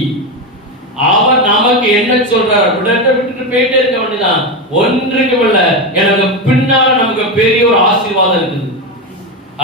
அவர் நமக்கு என்ன சொல்றார்? விட்டுட்டு போயிட்டே இருக்க வேண்டியதான், ஒன்றுக்கும் இல்ல, எனக்கு பின்னால நமக்கு பெரிய ஒரு ஆசீர்வாதம் இருக்குது.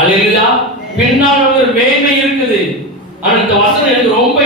அல்லேலூயா. பின்னால ஒரு மேன்மை இருக்குது. ஆனா இந்த வசனம் எனக்கு ரொம்ப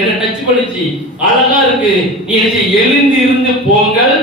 என்ன டச் பண்ணிச்சு, அழகா இருக்கு. நீ எழுந்து இருந்து போங்கள்,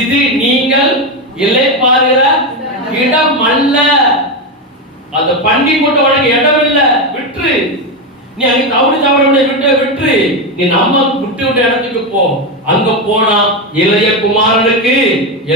இது நீங்கள் இளைப்பாறுகிற இடம் அல்ல. அந்த பண்டி போட்டு உனக்கு இடம் இல்ல, விட்டுரு. நீ அங்க தவறு விட்டு நீ நம்ம விட்டு இடத்துக்கு போ. அங்க போனா இளைய குமாரனுக்கு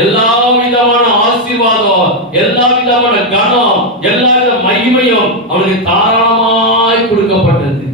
எல்லா விதமான ஆசீர்வாதம், எல்லா விதமான கனம், எல்லா வித மகிமையும் அவனுக்கு தாராளமாய் கொடுக்கப்பட்டது.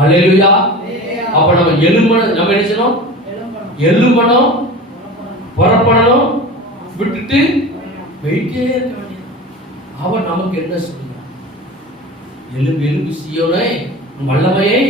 அல்லேலூயா. அப்ப நம்ம எழும்பணும், நம்ம என்ன செய்யணும்? எழும்பணும், புறப்படணும், விட்டுட்டு வெயிட்டே இருக்க வேண்டியது. அவன் நமக்கு என்ன சொல்றான்? எலும்பு சீயோனை வல்லமையை.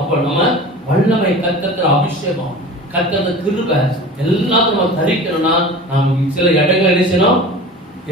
அப்ப நம்ம வல்லமை, கர்த்தர் அபிஷேகம், கர்த்தர் கிருபை எல்லாத்தையும் நம்ம தரிக்கணும்னா நாம் சில இடங்கள் என்ன செய்யணும்?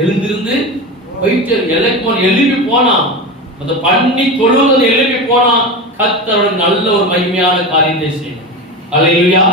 எழுந்திருந்து போயிட்டு எழுப்பி போனான். அந்த பண்ணி தொழுவது எழுப்பி போனான். கர்த்தர் நல்ல ஒரு மகிமையான காரியத்தை செய்யணும். அல்லேலூயா.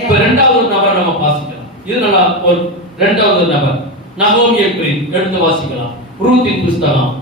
இப்ப இரண்டாவது நபர் நம்ம வாசிக்கலாம். இது நல்லா ஒரு இரண்டாவது நபர் நகோமியை எடுத்து வாசிக்கலாம். ரூத்தின் புஸ்தகம்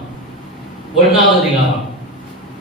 1வது அதிகாரம்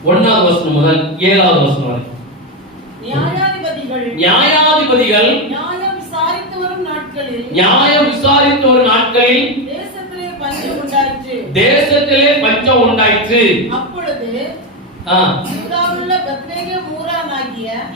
1வது வசனம் முதல் 7வது வசனம் வரை. நியாயாதிபதிகள் நியாயம் விசாரித்து வரும் நாட்களில் தேசத்திலே பஞ்சம் உண்டாயிற்று. அப்பொழுது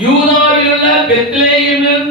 யூதாவிலுள்ள பெத்லேயேமில்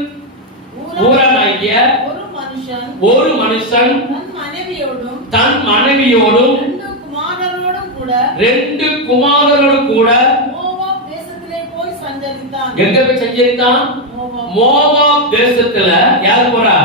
ஊரானாகிய ஒரு மனுஷன் தன் மனைவியோடும் 2 குமாரரோடும் கூட மோவாப் தேசத்திலே போய் சஞ்சரித்தான். எங்க போய் சஞ்சரித்தான்? மோவாப் தேசத்துல. யார் போறா?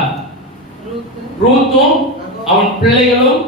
ரூத்தும் அவன் பிள்ளைகளும்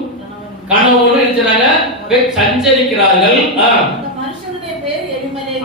கணவனும் இருக்கிறாங்க, போய் சஞ்சரிக்கிறார்கள்.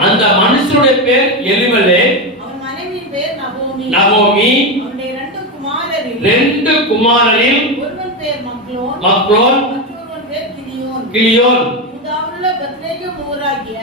அந்த மனுஷனுடைய பேர் எலிமெலேக், அவன் மனைவியின் பேர் நகோமி. அவனுடைய 2 குமாரரில் ஒருவன் பேர் மக்லோன், மற்றொருவன் பேர் கிலியோன். யூதாவிலுள்ள பெத்லேகேம் ஊராகிய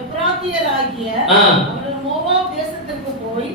எப்ராத்தியராகிய அவர்கள் மோவாப் தேசத்திற்கு போய்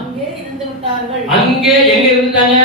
அங்கே இருந்து விட்டார்கள். அங்கே எங்க இருந்தாங்க?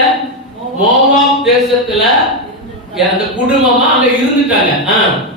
மோவாப் தேசத்துல அந்த குடும்பமா அங்க இருந்துட்டாங்க.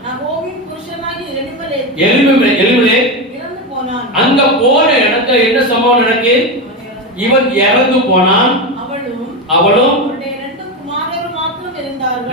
நகோமியின் புருஷனாகிய எலிமெலேக் இறந்து போனான். அங்க போன இடத்துல என்ன சம்பவம் நடக்கு? இவன் இறந்து போனான். அவளும்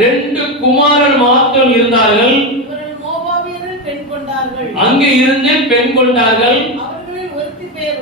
2 குமாரர் மாத்திரம் இருந்தார்கள். அங்க இருந்து பெண் கொண்டார்கள். அவர்களில் ஒருத்தி பேர்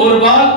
ஓர்பாள்,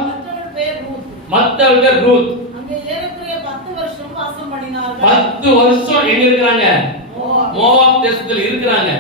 மற்றவள் பேர் ரூத். அங்கே ஏறக்குறைய 10 வருஷம் வாசம் பண்ணினார்கள். 10 வருஷம் எங்க இருக்காங்க? மோவாப் தேசத்துல இருக்காங்க.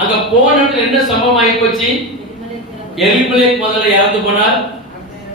அங்க போன இடத்துல என்ன சம்பவம் ஆகி போச்சு? எலிமெலேக் முதல்ல இறந்து போனார்.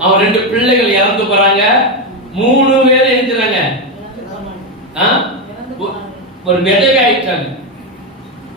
அவன் 2 பிள்ளைகள் இறந்து போறாங்க. 3 பேர் இருக்கிறாங்க. ஒரு விதவை ஆயிட்டாங்க.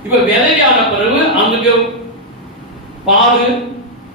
இப்ப விதவையான பிறகு அங்க பாடு,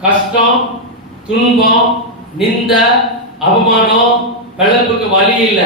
கஷ்டம், துன்பம், நிந்த, அவமானம், பிழைப்புக்கு வழி இல்ல.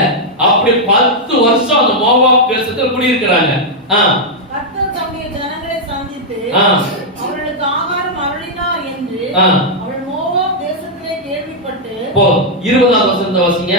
அப்படி 10 வருஷம் அந்த மோவாப் தேசத்துல குடியிருக்கிறாங்க. கர்த்தர் தம்முடைய ஜனங்களை சந்தித்து அவர்களுக்கு ஆகாரம் அருளினார் என்று அவள் மோவாப் தேசத்திலே கேள்விப்பட்டு 20வது வசனத்தை வாசிங்க.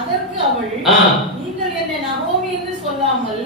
அதற்கு அவள், நீங்கள் என்னை நகோமி என்று சொல்லாமல்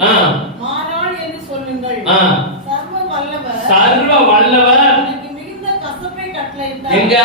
சர்வ வல்லவர் எனக்கு மிகுந்த கசப்பை கட்டளையிட்டார். எங்க?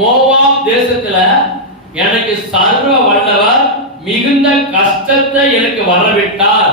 மோவாப் தேசத்துல எனக்கு சர்வ வல்லவர் மிகுந்த கஷ்டத்தை எனக்கு வரவிட்டார்.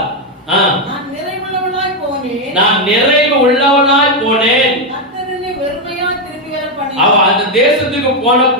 நான் நிறைவுள்ளவனாய் போனேன். நான் நிறைவு உள்ளவனாய் போனேன். கர்த்தர் என்னை வெறுமையாய் திரும்பி வர அவ பண்ணினார். அந்த தேசத்துக்கு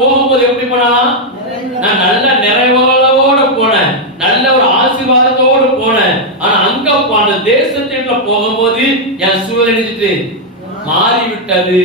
போகும்போது எப்படி போனா? நான் நல்ல நிறைவோட போனேன், நல்ல ஒரு ஆசீர்வாதத்தோடு போனேன். ஆனா அங்க அந்த தேசத்துக்குள்ள போகும்போது என் சூழ்நிலை மாறிவிட்டது.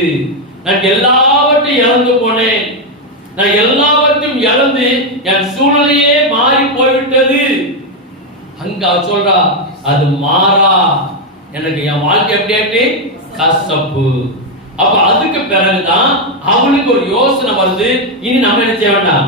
நான் எல்லாவற்றையும் இழந்து போனேன். நான் எல்லாவற்றையும் இழந்து என் சூழ்நிலையே மாறி போய்விட்டது. அங்க சொல்றா, அது மாறா, எனக்கு என் வாழ்க்கை எப்படி கசப்பு. அப்ப அதுக்கு பிறகுதான் அவளுக்கு ஒரு யோசனை வருது, இனி நம்ம என்ன செய்ய வேண்டாம்,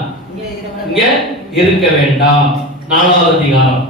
இங்க இருக்க வேண்டாம். 4வது அதிகாரம்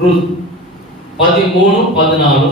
ரூத் 13-14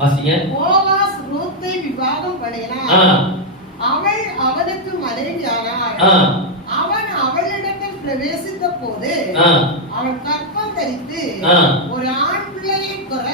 வாசிங்க. போவாஸ் ரூத்தை விவாகம் பண்ணினான். அவள் அவனுக்கு மனைவியானாள். அவன் அவளிடத்தில் பிரவேசித்த போது அவள் கற்பம் தரித்து ஒரு ஆண் பிள்ளையை பெற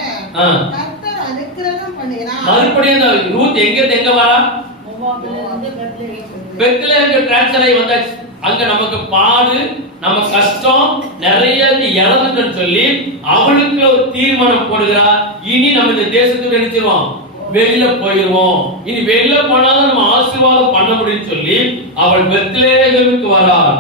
கர்த்தர் அனுக்கிரகம் பண்ணினார். மறுபடியும் ரூத் எங்க வரா? மோவாபிலிருந்து பெத்லெகேம். பெத்லெகேம் டிரான்ஸ்ஃபர் ஆகி வந்தாச்சு. அங்க நமக்கு பாடு, நம்ம கஷ்டம் நிறைய இழந்துட்டோம்னு சொல்லி அவளுக்கு ஒரு தீர்மானம் போடுகிறா. இனி நம்ம இந்த தேசத்துக்கு நினைச்சிருவோம், வெளியில போயிருவோம். இனி வெளியில போனாலும் நம்ம ஆசீர்வாதம் பண்ண முடியும்னு சொல்லி அவள் பெத்லெகேமுக்கு வராள்.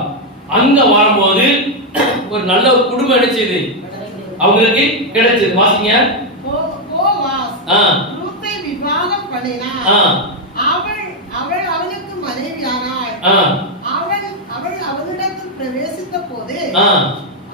அங்க வரும்போது ஒரு நல்ல ஒரு குடும்பம் நினைச்சது அவங்களுக்கு கிடைச்சது. வாசிங்க. போவாஸ் ரூத்தை விவாகம் பண்ணினான். அவள் அவனுக்கு மனைவியானாள். அவள் அவனிடத்தில் பிரவேசித்த போது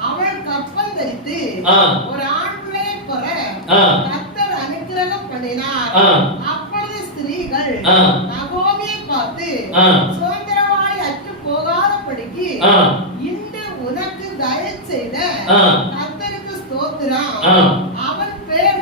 அவள் கற்பம் தரித்து ஒரு ஆண் பிள்ளையை பெற கர்த்தர் அனுக்கிரகம் பண்ணினார். அப்பொழுது ஸ்திரீகள் நகோமியை பார்த்து, சுதந்திரவாளி அற்று போகாதபடிக்கு இன்று உனக்கு தயவு செய்த கர்த்தருக்கு ஸ்தோத்திரம், அவன் பேர்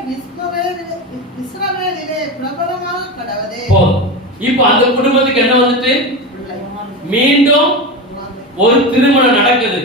இஸ்ரவேலிலே பிரபலமாக கடவுளே. இப்போ அந்த குடும்பத்துக்கு என்ன வந்துட்டு, மீண்டும் ஒரு திருமணம் நடக்குது.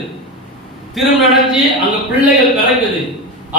திருமணம் நடந்து அங்க பிள்ளைகள் பிறக்குது.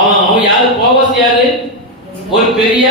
அவன் யாரு? போவாஸ் யாரு? ஒரு பெரிய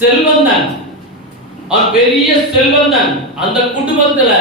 செல்வந்தன். அவன் பெரிய செல்வந்தன். அந்த குடும்பத்துல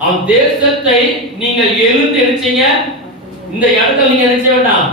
அவன் தேசத்தை நீங்கள் எழுந்து நினைச்சீங்க, இந்த இடத்துல நீங்க நினைச்ச வேண்டாம்,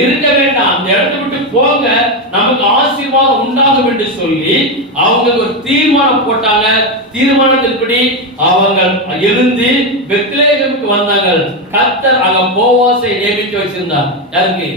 இருக்க வேண்டாம், இந்த இடத்தை விட்டு போங்க, நமக்கு ஆசீர்வாதம் உண்டாகும் என்று சொல்லி அவங்க ஒரு தீர்மானம் போட்டாங்க. தீர்மானத்தின்படி அவங்க எழுந்து பெத்லெகேமுக்கு வந்தாங்க. கர்த்தர் அங்க போவாசை நியமித்து வச்சிருந்தார். யாருக்கு?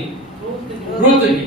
ரூத்துக்கு,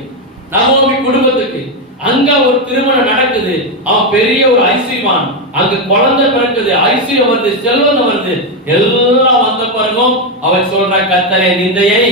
நகோமி குடும்பத்துக்கு. அங்க ஒரு திருமணம் நடக்குது. அவன் பெரிய ஒரு ஐஸ்வர்யவான். அங்க குழந்தை பிறக்குது, ஐஸ்வர்யம் வருது, செல்வம் வருது. எல்லாம் வந்த பிறகும் அவன் சொல்ற, கர்த்தரே நிந்தையை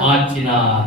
மாற்றினார்.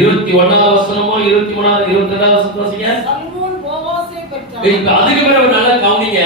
21வது வசனமோ 23வது 22வது வசனம் வாசிங்க. சல்மோன் போவாசை பெற்றான். இப்ப அதுக்கு பிறகு நல்லா கவனிங்க,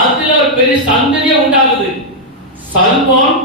அதுல ஒரு பெரிய சந்ததியே உண்டாகுது. சல்மோன்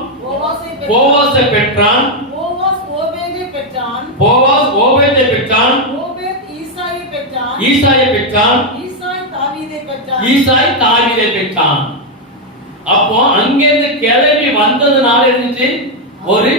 போவாசை பெற்றான். போவாஸ் ஓபேதை பெற்றான். போவாஸ் ஓபேதை பெற்றான். ஓபேத் ஈசாயை பெற்றான். ஈசாயை பெற்றான். ஈசாய் தாவீதை பெற்றான். ஈசாய் தாவீதை பெற்றான். அப்போ அங்கிருந்து கிளம்பி வந்ததுனால இருந்துச்சு ஒரு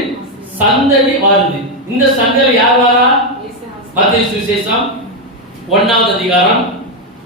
சந்ததி வருது. இந்த சந்ததியில் யார் வரா? மத்தேயு சுவிசேஷம் 1வது அதிகாரம்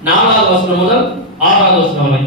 4வது வசனம் முதல் 6வது வசனம் வரை.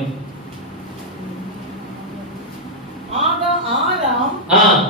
ஆதாம்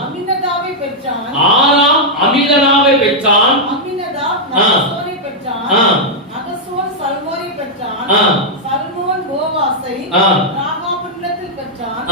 அமினதாபை பெற்றான். ஆதாம் அமினதாபை பெற்றான். அமினதாப் நகசோனை பெற்றான். நகசோன் சல்மோனை பெற்றான். சல்மோன் போவாசை ராகாபினிடத்தில் பெற்றான்.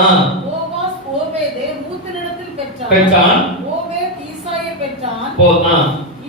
போவாஸ் ஓபேதை ரூத்தினிடத்தில் பெற்றான். ஓபேத் ஈசாயை பெற்றான்.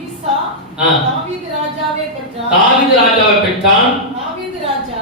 ஈசா தாவீது ராஜாவை பெற்றான். தாவீது ராஜாவை பெற்றான். தாவீது ராஜா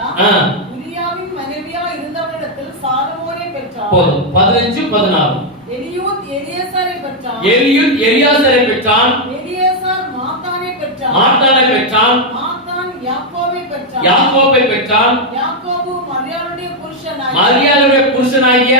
உரியாவின் மனைவியா இருந்தவரிடத்தில் சாலமோனை பெற்றான். 15-16. எலியூத் எலியாசாரை பெற்றான். எலியூத் எலியாசாரை பெற்றான். எலியாசார் மாத்தானை பெற்றான். மாத்தானை பெற்றான். மாத்தான் யாக்கோபை பெற்றான். யாக்கோபை பெற்றான். யாக்கோபு மரியாளுடைய புருஷனாகிய மரியாளுடைய புருஷனாகிய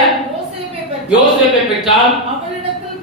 யோசேப்பை பெற்றான். அவளிடத்தில்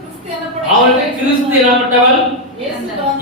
கிறிஸ்து எனப்பட்டவள்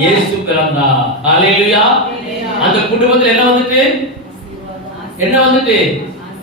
இயேசு பிறந்தார். ஹல்லேலூயா. அந்த குடும்பத்தில் என்ன வந்துட்டு, என்ன வந்துட்டு,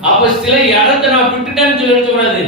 அப்ப சில இடத்தை நான் விட்டுட்டேன்னு சொல்லி கூடாது.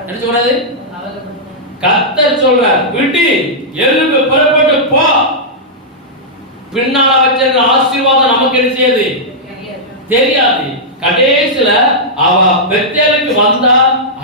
என்ன சொல்றது? கர்த்தர் சொல்றார், விட்டு எழுந்து புறப்பட்டு போ. பின்னால வச்சிருக்கிற ஆசீர்வாதம் நமக்கு என்ன செய்யுது தெரியாது. கடைசில அவ பெத்தேலுக்கு வந்தா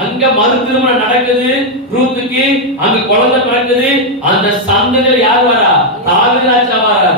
அங்க மறு திருமணம் நடக்குது ரூத்துக்கு, அங்க குழந்தை பிறக்குது. அந்த சந்ததியில யார் வரா? தாவீது ராஜா வரா.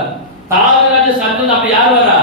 தாவீது ராஜா சந்ததியில அப்ப யார் வரா?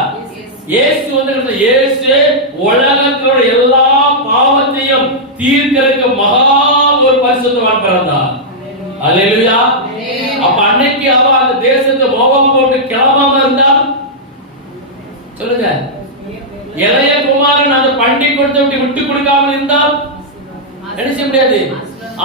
இயேசு வந்து இயேசு உலகத்தோட எல்லா பாவத்தையும் தீர்க்கறதுக்கு மகா ஒரு பரிசுத்தவான் பிறந்தார். அல்லேலூயா. அப்ப அன்னைக்கு அவ அந்த தேசத்தை மோகம் போட்டு கிளம்பாம இருந்தா சொல்லுங்க, இளைய குமாரன் அந்த பண்டி கொடுத்து விட்டு கொடுக்காமல் இருந்தால் என்ன செய்ய முடியாது?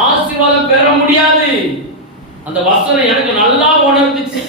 ஆசீர்வாதம் பெற முடியாது. அந்த வசனம் எனக்கு நல்லா உணர்ந்துச்சு.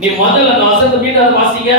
நீ முதல்ல அந்த வசனத்தை மீண்டும் வாசிங்க.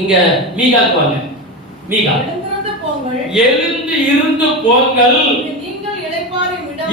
இங்க மீகாக்கு வாங்க. மீகா, எழுந்து இருந்து போங்கள்,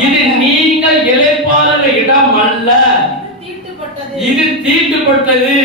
இது நீங்கள் இளைப்பாறுகிற இடம் அல்ல, இது தீட்டுப்பட்டது.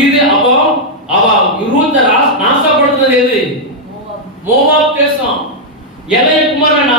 இது அப்போ அவ ரூத்தை நாசப்படுத்துறது எது? மோவாப் தேசம். இளைய குமாரன்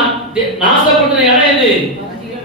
நாசப்படுத்துற இடம் எது?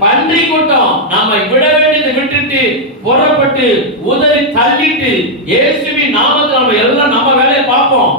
பன்றி கூட்டம். நாம விட வேண்டியதை விட்டுட்டு புறப்பட்டு உதறி தள்ளிட்டு இயேசுவின் நாமத்தில் நம்ம எல்லாம் நம்ம வேலையை பார்ப்போம்.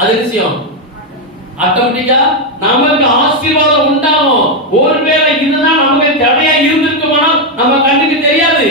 அது விஷயம் ஆட்டோமேட்டிக்கா நமக்கு ஆசீர்வாதம் உண்டாகும். ஒருவேளை இதுதான் நமக்கு தடையா இருந்திருக்குமானா நம்ம கண்ணுக்கு தெரியாது.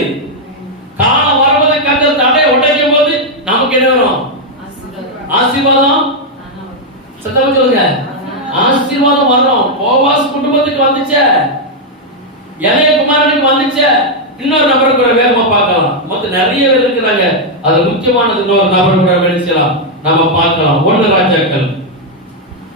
காலம் வரும்போது கண்ட தடையை உடைக்கும் போது நமக்கு என்ன வரும்? ஆசீர்வாதம். சத்தமா சொல்லுங்க, ஆசீர்வாதம் வரும். போவாஸ் குடும்பத்துக்கு வந்துச்சே, இளைய குமாரனுக்கு வந்துச்சே. இன்னொரு நபர் கூட வேகமா பார்க்கலாம். மொத்தம் நிறைய பேர் இருக்கிறாங்க. அது முக்கியமானது. இன்னொரு நபர் கூட வெளிச்சலாம் நம்ம பார்க்கலாம். 1 ராஜாக்கள்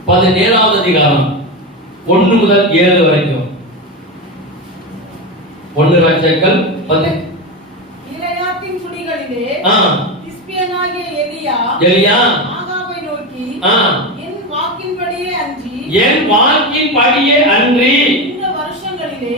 17வது அதிகாரம் 1 முதல் 7 வரைக்கும். 1 ராஜாக்கள் 10. கீலேயாத்தின் குடிகளிலே திஸ்பியனாகிய எலியா ஆகாபை நோக்கி, என் வாக்கின்படியே அன்றி இந்த வருஷங்களிலே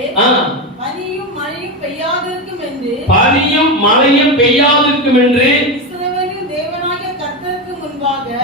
பனியும் மழையும் பெய்யாதிருக்கும் என்று இஸ்ரவேலின் தேவனாகிய கர்த்தருக்கு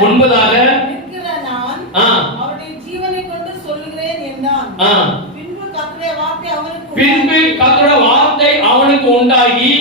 முன்பதாக நிற்கிற நான் அவருடைய ஜீவனை கொண்டு சொல்லுகிறேன் என்றான். பின்பு கர்த்தருடைய வார்த்தை அவனுக்கு உண்டாகி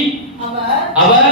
அவர்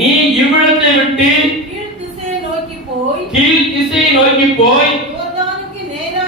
நீ இவ்விடத்தை விட்டு கீழ் திசையை நோக்கி போய் யோர்தானுக்கு நேரா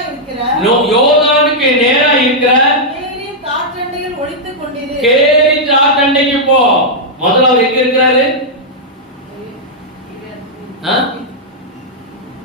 இருக்கிற கேரி ஆற்றண்டைக்கு போ. முதல்ல அவர் எங்க இருக்கிறாரு?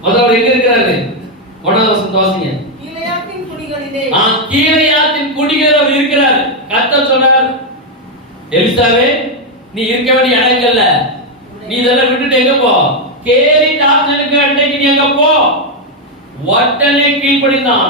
முதல்ல அவர் எங்க இருக்கிறாரு? 1வது வசனத்தை வாசிங்க. கீலேயாத்தின் குடிகளில் அவர் இருக்கிறார். கர்த்தர் சொன்னார், எலிசாவே நீ இருக்க வேண்டிய இடங்கள்ல நீ இதெல்லாம் விட்டுட்டு எங்க போ? கேரி ஆற்றலுக்கு அன்னைக்கு நீ எங்க போ? உடனே கீழ்ப்படிந்தான்.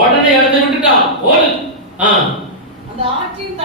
உடனே இடத்தை விட்டுட்டான். ஒரு அந்த ஆற்றின்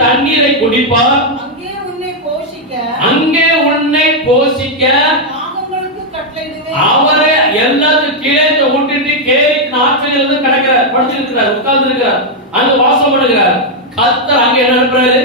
தண்ணீரை குடிப்பார். அங்கே உன்னை போஷிக்க அவரை எல்லாத்தையும் கீழே விட்டுட்டு கேரி ஆற்றில் இருந்து கிடக்கிறார், படுத்திருக்கிறார், உட்கார்ந்து இருக்கிறார், அங்க வாசம் பண்ணுகிறார். கர்த்தர் அங்க என்ன அனுப்புறாரு?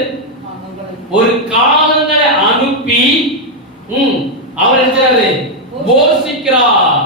ஒரு காகங்களை அனுப்பி அவர் என்ன போஷிக்கிறார்,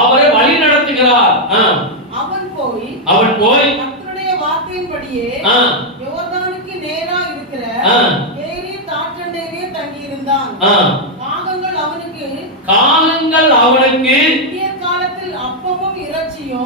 அவரை வழி நடத்துகிறார். அவன் போய் கர்த்தருடைய வார்த்தையின்படியே யோர்தானுக்கு நேரா இருக்கிற கேரி ஆற்றண்டையிலே தங்கி இருந்தான். காகங்கள் அவனுக்கு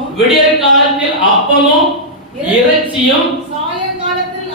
விடியற் காலத்தில் அப்பமும் இறைச்சியும் சாயங்காலத்தில்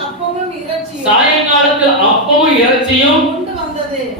அப்பமும் இறைச்சியும்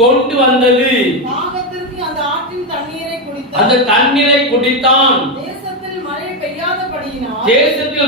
கொண்டு வந்தது. அந்த தண்ணீரை குடித்தான். தேசத்தில்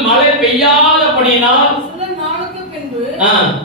மழை பெய்யாதபடியினால் சில நாளுக்கு பின்பு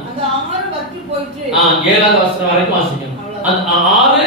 அந்த ஆறு வற்றி போயிற்று. 7வது வசனம் வரைக்கும் வாசிக்கணும். அந்த ஆறு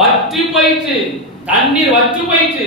வற்றி போயிற்று, தண்ணீர் வற்றி போயிற்று.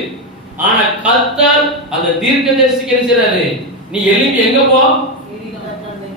ஆனா கர்த்தர் அந்த தீர்க்கதரிசிக்கு என்ன செய்றாரு? நீ எழும்பி எங்க போ?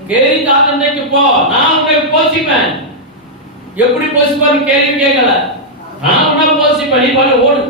கேரி ஆற்றண்டைக்கு போ, நான் உன்னை போஷிப்பேன். எப்படி போஷிப்பான்னு கேள்வி கேட்கல. நான் உன்னை போஷிப்பேன், நீ பாரு ஓடு.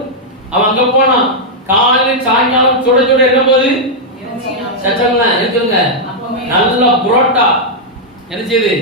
அவன் அங்க போனான். காலையில் சாயங்காலம் சுட சுட என்ன போது இருக்குங்க, நல்ல புரோட்டா என்ன செய்யுது,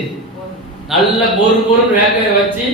நல்ல மொறு மொறு வேக வச்சு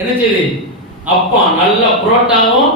என்ன செய்யுது, அப்பா நல்ல புரோட்டாவும்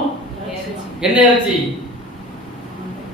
என்ன இறைச்சி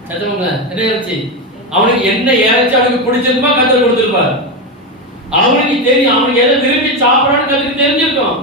சச்சவங்க என்ன இறைச்சி, அவனுக்கு என்ன இறைச்சி அவனுக்கு பிடிச்சிருக்குமா கத்தர் கொடுத்திருப்பார். அவனுக்கு தெரியும், அவனுக்கு எதை விரும்பி சாப்பிடறான்னு அதுக்கு தெரிஞ்சிருக்கும்.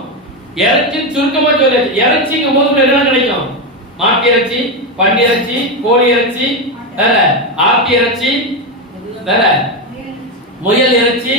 இறைச்சி சுருக்கமா சொல்ல, இறைச்சிங்கும் போது என்ன கிடைக்கும்? மாட்டு இறைச்சி, பன்றி இறைச்சி, கோழி இறைச்சி, வேற ஆட்டு இறைச்சி, வேற முயல் இறைச்சி,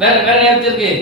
வேற வேற இறைச்சி இருக்கு,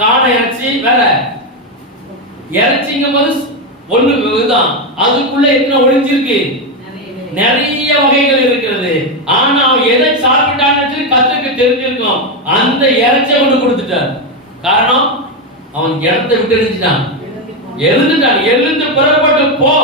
காடை இறைச்சி, வேற இறைச்சிங்கும் போது ஒண்ணு இதுதான். அதுக்குள்ள எத்தனை ஒளிஞ்சிருக்கு? நிறைய வகைகள் இருக்கிறது. ஆனா அவன் எதை சாப்பிட்டான்னு கத்துக்கு தெரிஞ்சிருக்கும். அந்த இறைச்ச கொண்டு கொடுத்துட்டார். காரணம் அவன் இடத்தை விட்டு இருந்துட்டான், எழுந்துட்டான். எழுந்து புறப்பட்டு போ,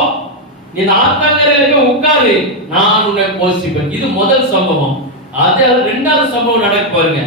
நீ ஆத்தங்கரையில உட்காரு, நான் உன்னை போஷிப்பேன். இது முதல் சம்பவம். அது இரண்டாவது சம்பவம் நடக்க பாருங்க.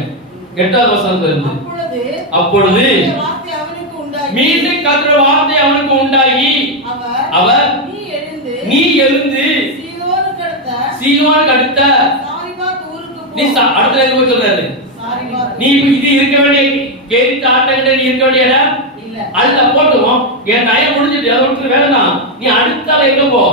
8வது வசனத்துல இருந்து. அப்பொழுது மீண்டும் கர்த்தருடைய வார்த்தை அவனுக்கு உண்டாகி அவர் நீ எழுந்து சீயோனுக்கு அடுத்த நீ அடுத்த எங்க போய் சொல்றாரு? நீ இது இருக்க வேண்டிய கேரித்த ஆட்டங்கிட்ட நீ இருக்க வேண்டிய இடம் அல்ல. போட்டுவோம், என் டயம் முடிஞ்சிட்டு அதை விட்டு வேண்டாம். நீ அடுத்த எங்க போ?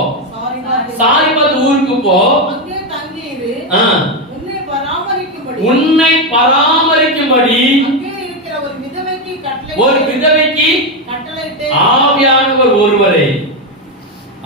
சாரிபாத் ஊருக்கு போ. உன்னை பராமரிக்கும்படி ஒரு விதவைக்கு ஆவியானவர் ஒருவரை.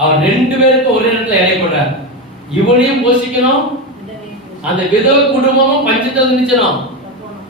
அவர் 2 பேருக்கு ஒரு இடத்துல இடைப்படுறார். இவனையும் போஷிக்கணும், அந்த விதவை குடும்பமும் பஞ்சத்தில் நிச்சயம்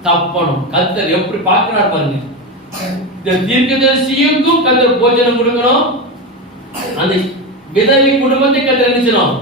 தப்பணும். கர்த்தர் எப்படி பார்க்கிறார் பாருங்க. இந்த தீர்க்கதரிசியுக்கும் கர்த்தர் போஜனம் கொடுக்கணும், அந்த விதவை குடும்பத்தை கர்த்தர் நிச்சயம்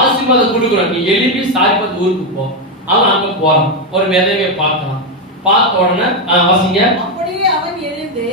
ஆசீர்வாதம் கொடுக்கணும். நீ எழுப்பி சாரிபாத் ஊருக்கு போ. அவன் அங்க போறான், ஒரு விதவையை பார்க்கலாம். பார்த்த உடனே வாசிங்க. அப்படியே அவன் எழுந்து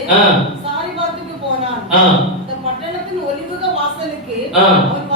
சாரிபாத்துக்கு போனான். அந்த பட்டணத்தின் ஒலிமுக வாசலுக்கு அவன்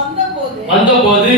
வந்தபோது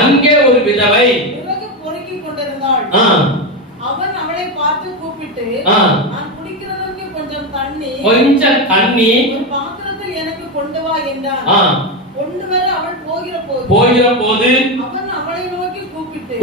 அங்கே ஒரு விதவை விறகு பொறுக்கிக் கொண்டிருந்தாள். அவன் அவளை பார்த்து கூப்பிட்டு, நான் குடிக்கிறதற்கு கொஞ்சம் தண்ணி ஒரு பாத்திரத்தில் எனக்கு கொண்டு வா என்றான். கொண்டு வர அவள் போகிற போது அவன் அவளை நோக்கி கூப்பிட்டு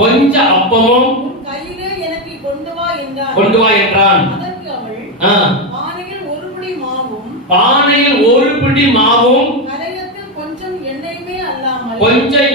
கொஞ்சம் அப்பமும் கையிலே எனக்கு கொண்டு வா என்றான். அதற்கு அவள் பானையில் ஒரு பிடி மாவும் கரையத்தில் கொஞ்சம்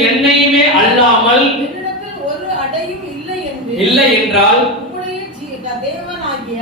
எண்ணெயுமே அல்லாமல் என்னிடத்தில் ஒரு அடையும் இல்லை என்றால் உம்முடைய தேவனாகிய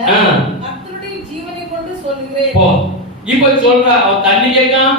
கர்த்தருடைய ஜீவனை கொண்டு சொல்கிறேன். இப்ப சொல்ற அவன் தண்ணி கேட்கான்,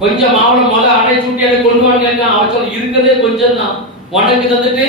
கொஞ்சம் மாவுல முத அடை சுட்டி அதை கொண்டு வாங்க கேட்கான். அவன் சொல்ல இருக்கிறதே கொஞ்சம் தான், உனக்கு தந்துட்டு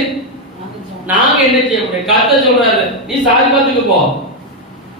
நாங்க என்ன செய்ய முடியும்? கர்த்தர் சொல்றாரு, நீ சாரிபாத்துக்கு போ,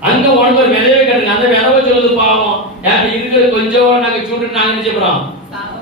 அங்க உனக்கு ஒரு விதவை கட்டுங்க. அந்த விதவை சொல்லுது, பாவம் என்கிட்ட இருக்கிறது கொஞ்சம், நாங்க சுட்டு நாங்க என்ன செய்யறோம்?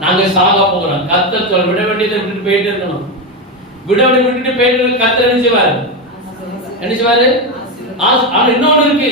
நாங்க சாக போகிறோம். கர்த்தர் சொல்ல விட வேண்டியதை விட்டுட்டு போயிட்டு இருக்கணும். விட்டுட்டு போயிட்டு கர்த்தர் என்ன செய்வாரு? ஆனா இன்னொன்னு இருக்கு,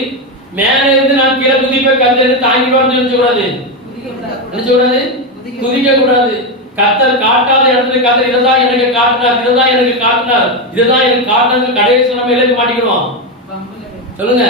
மேல இருந்து நான் கீழே குதிப்பேன், கர்த்தர் தாங்கிடுவான்னு நினைச்ச கூடாது. குதிக்க கூடாது. கர்த்தர் காட்டாத இடத்துல கர்த்தர் இதுதான் எனக்கு காட்டினார், இதுதான் எனக்கு காட்டினது கடைசி நம்ம எழுதி மாட்டிக்கிடுவோம். சொல்லுங்க,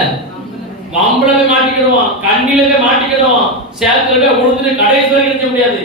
மாம்பழமே மாட்டிக்கிடுவோம், கண்ணிலவே மாட்டிக்கிடுவோம், சேலத்துல உழுந்து கடைசி வரைக்கும் நிற்க முடியாது.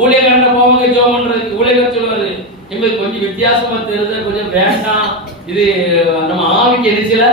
ஊழியக்காரன் போவாங்க ஜோம் பண்றதுக்கு. ஊழியக்காரர் சொல்லுவாரு, என்பது கொஞ்சம் வித்தியாசமா தெரிஞ்ச, கொஞ்சம் வேண்டாம், இது நம்ம ஆவிக்கு எரிச்சல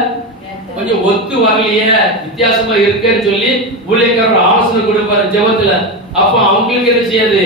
கொஞ்சம் ஒத்து வரலையே, வித்தியாசமா இருக்குன்னு சொல்லி ஊழியக்காரர் ஆலோசனை கொடுப்பாரு ஜெபத்துல. அப்ப அவங்களுக்கு என்ன செய்யாது?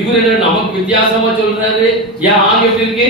இவரு என்ன நமக்கு வித்தியாசமா சொல்றாரு, ஏன் ஆவி எப்படி இருக்கு,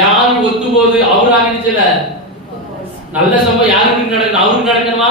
யாரு ஒத்து போகுது, அவரு ஆகிடுச்சுல. நல்ல சம்பவம் யாருக்கு நடக்கணும்? அவருக்கு நடக்கணுமா,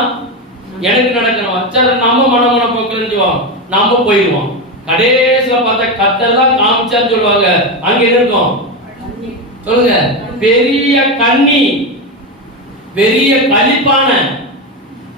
எனக்கு நடக்கணுமா? சரி, நம்ம மனமன போக்குவோம், நாம போயிடுவோம். கடைசியில பார்த்தா கர்த்தர் தான் காமிச்சான்னு சொல்லுவாங்க. அங்க என்ன இருக்கும் சொல்லுங்க? பெரிய கண்ணி, பெரிய களிப்பான,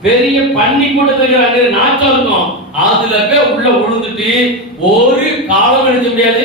பெரிய பன்னி கூட்டத்துக்கு நாட்டம் இருக்கும். அதுல போய் உள்ள விழுந்துட்டு ஒரு காலம் எடுக்க முடியாது.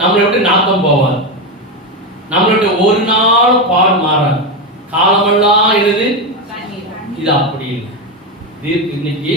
நம்மளை விட்டு நாக்கம் போவார், நம்மளை விட்டு ஒரு நாள் பால் மாறாது, காலமெல்லாம் எழுது. இது அப்படி இன்னைக்கு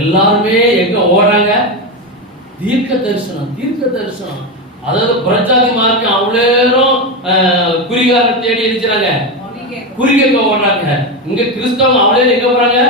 எல்லாருமே எங்க ஓடுறாங்க? தீர்க்க தரிசனம். அதாவது பிரஜாதி மார்க்கம் அவ்வளோ குறிகாரம் தேடி இருக்கிறாங்க, குறிக்க ஓடுறாங்க. இங்க கிறிஸ்தவங்க அவ்வளோ எங்க போறாங்க?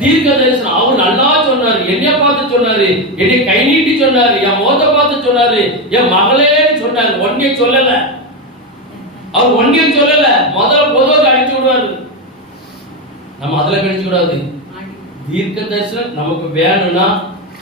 தீர்க்க தரிசனம். அவர் நல்லா சொன்னாரு, என்னைய பார்த்து சொன்னாரு, என்னை கை நீட்டி சொன்னாரு, என் மோத பார்த்து சொன்னாரு, என் மகளே சொன்னாரு. ஒன்னே சொல்லல, அவர் ஒன்னே சொல்லல, முதல்ல பொதுவாக அடிச்சு விடுவாரு. நம்ம அதுல கடிச்சு கூடாது. தீர்க்க தரிசனம் நமக்கு வேணும்னா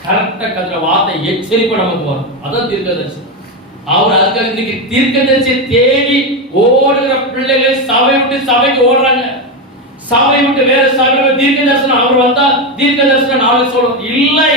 கரெக்டா கத்துற வார்த்தை எச்சரிப்பா நமக்கு வரும். அதான் தீர்க்க தரிசனம். அவர் அதுக்காக இன்னைக்கு தீர்க்கதரிசியை தேடி ஓடுகிற பிள்ளைகள் சபை விட்டு சபைக்கு ஓடுறாங்க. சபை விட்டு வேற சபை தீர்க்க தரிசனம் அவர் வந்தா தீர்க்க தரிசனம் நாலு சொல்லும் இல்லை.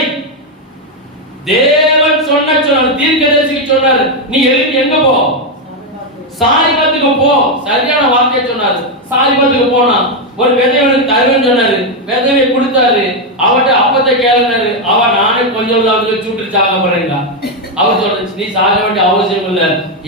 தேவன் சொன்னார், தீர்க்க தரிசிக்கு சொன்னாரு, நீ எழுப்பி எங்க போ, சாரிபத்துக்கு போ. சரியான வார்த்தையை சொன்னாரு. சாரிபத்துக்கு போனா ஒரு விதைவனுக்கு தருவேன்னு சொன்னாரு. விதைவை கொடுத்தாரு. அவட்ட அப்பத்தை கேளுனாரு. அவன் நானே கொஞ்சம் சூட்டு சாக போறேங்க. அவர் சொல்ற, நீ சாக வேண்டிய அவசியம் இல்ல,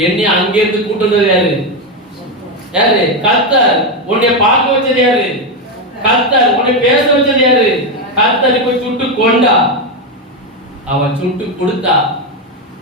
என்னை அங்கே இருந்து கூட்டுறது யாரு? யாரு? கர்த்தர். உன்னை பார்க்க வச்சது யாரு? கர்த்தர். உன்னை பேச வச்சது யாரு? கர்த்தர். போய் சுட்டு கொண்டா. அவன் சுட்டு கொடுத்தா.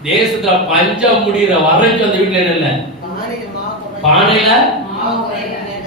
தேசத்துல பஞ்சம் முடிகிற வரைக்கும் அந்த வீட்டுல என்ன இல்ல, பானையில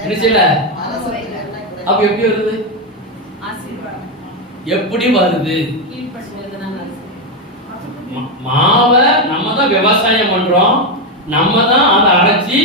நினைச்சல. அப்ப எப்படி வருது? எப்படி வருது? மாவை நம்ம தான் விவசாயம் பண்றோம், நம்ம தான் அதை அரைச்சி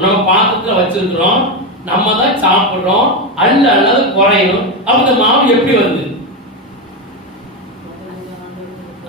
நம்ம பாத்திரத்துல வச்சிருக்கிறோம், நம்ம தான் சாப்பிடுறோம். அல்லது குறையும். அந்த மாவு எப்படி வருது?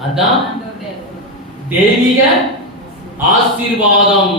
அதான் தெய்வீக ஆசீர்வாதம்.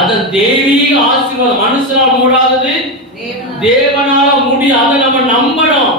அத தெய்வீக ஆசீர்வாதம் மனுஷனால மூடாதது தேவனால முடியும். அதை நம்ம நம்பணும்.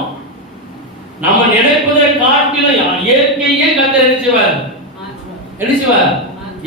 நம்ம நினைப்பதை காட்டிலும் இயற்கையே கர்த்தர் நினைச்சவர்.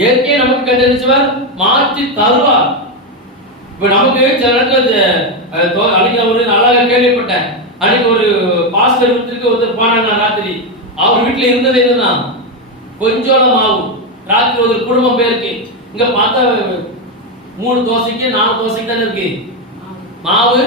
இயற்கையை நமக்கு கர்த்தர் நினைச்சவர் மாற்றி தருவார். இப்ப நமக்கு சில இடத்துல அன்னைக்கு ஒரு நல்லா கேள்விப்பட்டேன். அன்னைக்கு ஒரு பாஸ்டர் வீட்டுக்கு ஒருத்தர் போனாங்க. ராத்திரி அவர் வீட்டுல இருந்தது என்னதான் கொஞ்சோட மாவு. ராத்திரி ஒரு குடும்பம் பேருக்கு இங்க பார்த்தா 3 தோசைக்கு 4 தோசைக்கு தானே இருக்கு மாவு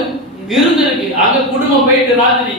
இருந்திருக்கு. அங்க குடும்பம் போயிட்டு ராத்திரி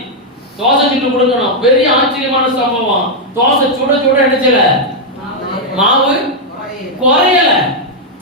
தோசை சுட்டு கொடுக்கணும். பெரிய ஆச்சரியமான சம்பவம். தோசை சுட சுட நினைச்சல மாவு குறையல.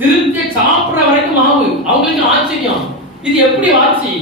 திருப்தி சாப்பிடுற வரைக்கும் மாவு. அவங்களுக்கு ஆச்சரியம், இது எப்படி ஆச்சு?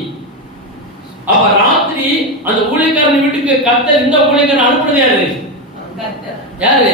அப்ப ராத்திரி அந்த ஊழியக்காரன் வீட்டுக்கு கர்த்தர் இந்த ஊழியக்காரன் அனுப்புறது யாரு? யாரு?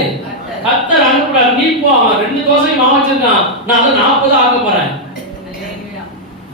கர்த்தர் அனுப்புறாரு. நீ போ, அவன் 2 தோசை மாவு வச்சிருக்கான், நான் அதை 40 ஆக்க போறேன்.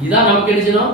இதான் நமக்கு நினைச்சோம்.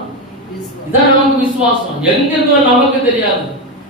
இதான் நமக்கு விசுவாசம். எங்க இருந்தோ நமக்கு தெரியாது.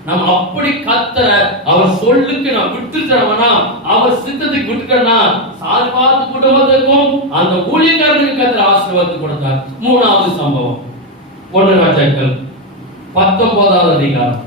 நம்ம அப்படி கர்த்தர அவர் சொல்லுக்கு நான் விட்டுட்டோம்னா, அவர் சித்தத்துக்கு விட்டுட்டோம்னா, சார்பாத்து குடும்பத்துக்கும் அந்த ஊழியக்காரனுக்கு கர்த்தர் ஆசீர்வாதத்தை கொடுத்தார். 3வது சம்பவம் 1 ராஜாக்கள் 19வது அதிகாரம்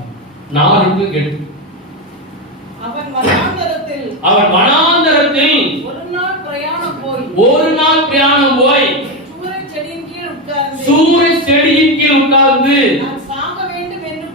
4-8. அவன் வனாந்தரத்தில் ஒரு நாள் பிரயாணம் போய் சூரை செடியின் கீழ் உட்கார்ந்து நான் சாக வேண்டும் என்று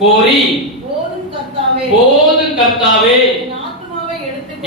கோரி போதும் கர்த்தாவே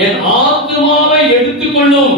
என் ஆத்துமாவை எடுத்துக்கொள்ளும்.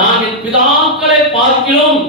நான் என் பிதாக்களை பார்க்கிலும்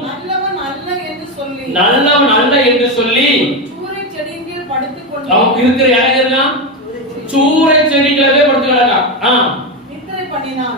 நல்லவன் அல்ல என்று சொல்லி சூரை செடியின் கீழ் படுத்துக் கொண்டு அவன் இருக்கிற இடம் சூரை செடிகளே படுத்து கிடக்கான். நித்திரை பண்ணினான்.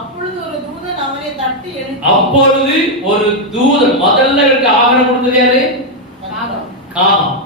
அப்பொழுது ஒரு தூதன் அவனை தட்டி எழுப்பி, அப்பொழுது ஒரு தூதன் முதல்ல இருக்க ஆகாரம் கொடுத்தது யாரு? காகம்.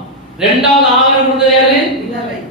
2வது ஆகாரம் கொடுத்தது யாரு?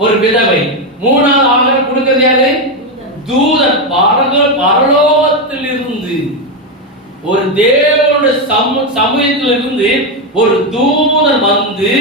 ஒரு விதவை. 3வது ஆகாரம் கொடுக்கிறது யாரு? தூதன். பரலோகத்தில் இருந்து ஒரு தேவனுடைய சமூகத்தில் இருந்து ஒரு தூதன் வந்து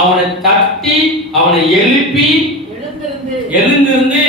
அவனை தட்டி அவனை எழுப்பி எழுந்திருந்து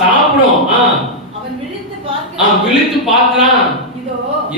சாப்பிடும். அவன் விழித்து பார்க்கிறான்.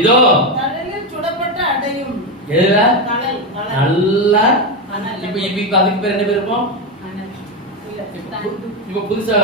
இதோ தலையில் சுடப்பட்ட அடையும். எதுல? நல்லா. இப்ப அதுக்கு பேர் என்ன பேர் இருக்கும்? இப்ப புதுசா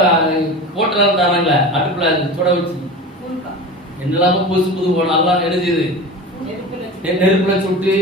ஹோட்டல்ல இருந்தாங்கல்ல, அடுப்புல சுட வச்சு என்னெல்லாமோ புது நல்லா எழுதியது. நெருப்புல சுட்டு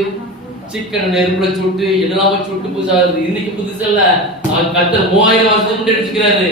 சிக்கன் நெருப்புல சுட்டு என்னெல்லாமோ சுட்டு புதுசா வருது. இன்னைக்கு புதுசா இல்ல, கர்த்தர் 3000 வருஷத்துக்கு எடுத்துக்கிறாரு.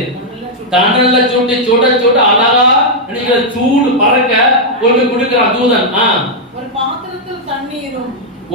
தணல்ல சுட்டு சுட சுட அழகா நினைக்கிற சூடு பறக்க கொண்டு குடுக்கிறான் தூதன்.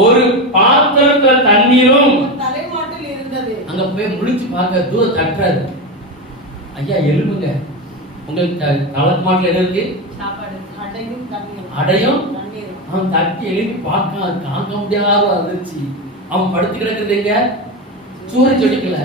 ஒரு பாத்திரத்தில் தண்ணீரும் தலைமாட்டில் இருந்தது. அங்க போய் முழிச்சு பார்க்க தூதன் தட்டுறாரு. ஐயா எழுப்புங்க, உங்களுக்கு தலைமாட்டில் என்ன இருக்கு? அடையும். அவன் தட்டி எழுப்பி பார்க்க தாங்க முடியாத அதிர்ச்சி. அவன் படுத்து கிடக்குறீங்க சூரிய செடிக்கல.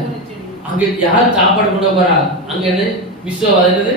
அங்க யார் சாப்பாடு கொண்டு போறா? அங்க என்ன விஸ்வ என்னது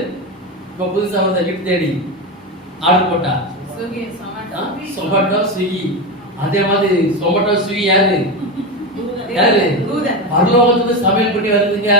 இப்ப புதுசா வந்த வீட்டு தேடி ஆர்டர் போட்டா சொமட்டோ ஸ்விக்கி. அதே மாதிரி சொமட்டோ ஸ்விக்கி யாரு? பரலோகத்துல சமையல் பண்ணி வருதுங்க.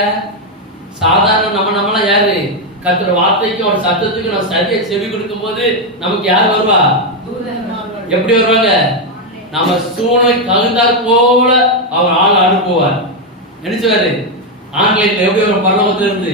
சாதாரண நம்மளாம் யாரு? கர்த்தருடைய வார்த்தைக்கு ஒரு சத்தத்துக்கு நம்ம சரியா செவி கொடுக்கும் போது நமக்கு யார் வருவா? எப்படி வருவாங்க? நம்ம சூழ்நிலை தகுந்தாற் போல அவர் ஆள் அனுப்புவார். நினைச்சுவாரு ஆன்லைன்ல எப்படி ஒரு பரலோகத்துல இருந்து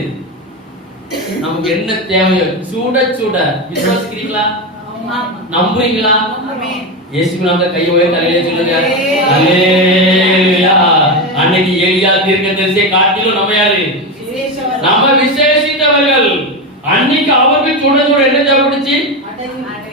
நமக்கு என்ன தேவையோ சூட சூட விசுவாசிக்கிறீங்களா? நம்புறீங்களா? இயேசுவின் நாமத்தில் கையை உயர்த்தி தலையிலே சொல்லுங்க. அல்லேலூயா. அன்னைக்கு எலியா தீர்க்கதரிசியை காட்டிலும் நம்ம யாரு? நம்ம விசேஷித்தவர்கள். அன்னைக்கு அவருக்கு சுட சுட என்ன தேவைப்படுச்சு?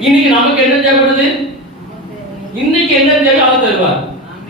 இன்னைக்கு நமக்கு என்ன தேவைப்படுது? இன்னைக்கு என்ன தேவை அவர் தருவார்.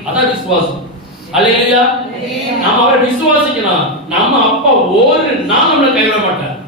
அதான் விசுவாசம். அல்லேலூயா. நாம அவரை விசுவாசிக்கணும். நம்ம அப்பா ஒரு நாள் நம்மளை கைவிட மாட்டார்.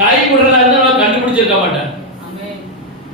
கைவிடுறதா இருந்தா நம்ம கண்டுபிடிச்சிருக்க மாட்டார்.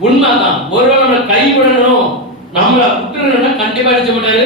உண்மைதான். ஒருவேளை நம்மளை கைவிடணும், நம்மளை விட்டுறணும்னா கண்டிப்பா நினைச்ச மாட்டாரு,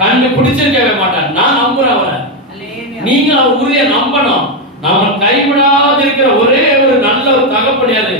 கண்டுபிடிச்சிருக்கவே மாட்டார். நான் நம்புறேன் அவரை. நீங்க அவர் உறுதியை நம்பணும். நம்ம கைவிடாது இருக்கிற ஒரே ஒரு நல்ல ஒரு தகப்பன் யாரு?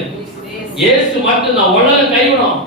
இயேசு மட்டும்தான். உலகம் கைவிடும்,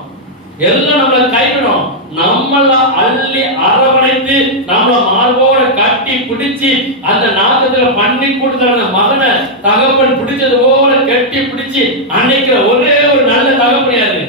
எல்லாம் நம்மளை கைவிடும். நம்மள அள்ளி அரவணைத்து நம்மள மார்போட கட்டி பிடிச்சி அந்த நாகத்துல பண்ணி கொடுத்த மகனை தகப்பன் பிடிச்சது போல கட்டி பிடிச்சி அன்னைக்கு ஒரே ஒரு நல்ல தகப்பன் யாரு?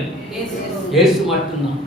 இயேசு மட்டும்தான்.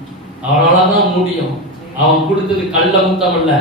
அவரால்தான் முடியும். அவன் கொடுத்தது கள்ள முத்தம் அல்ல,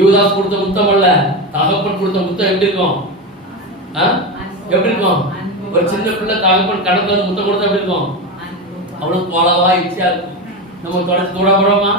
யூதாஸ் கொடுத்த முத்தம் அல்ல. தகப்பன் கொடுத்த முத்தம் எப்படி இருக்கும்? எப்படி இருக்கும்? ஒரு சின்ன பிள்ளை தகப்பன் கடந்த முத்தம் கொடுத்தா எப்படி இருக்கும்? அவ்வளவு கோலவா இச்சையா இருக்கும். நம்ம தொடர்ச்சி தூட போறோமா?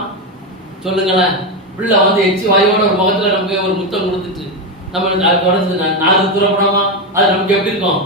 சொல்லுங்களேன். பிள்ளை வந்து எச்சி வாயோட ஒரு முகத்துல நமக்கு ஒரு முத்தம் கொடுத்துட்டு நம்ம தொடர்ந்து நாலு தூர போறோமா? அது நமக்கு எப்படி இருக்கும்?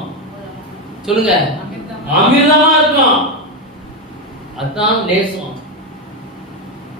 சொல்லுங்க. அமிர்தமா இருக்கும். அதான் நேசம்,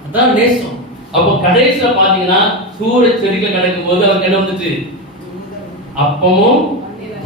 அதான் நேசம். அப்போ கடைசியில பாத்தீங்கன்னா சூரிய செடிக்க கிடைக்கும் போது அவருக்கு என்ன வந்துட்டு? அப்பமும்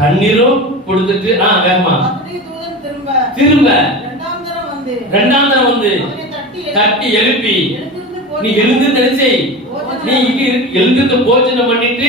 தண்ணீரும் கொடுத்துட்டு வேகமா திரும்ப இரண்டாம் தரம் வந்து தட்டி எழுப்பி நீ எழுந்து நினைச்சே, நீ இங்க எழுந்து போச்சனை பண்ணிட்டு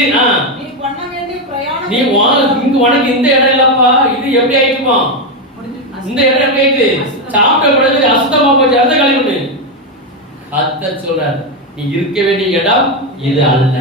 நீ இங்க உனக்கு இந்த இடம் இல்லப்பா, இது எப்படி ஆயிட்டுமா? இந்த இடம் எப்படி ஆயிட்டு? சாப்பிட்ட பிறகு அசுத்தமா போச்சு, அந்த கழிவு. கர்த்தர் சொல்றார், நீ இருக்க வேண்டிய இடம் இது அல்ல.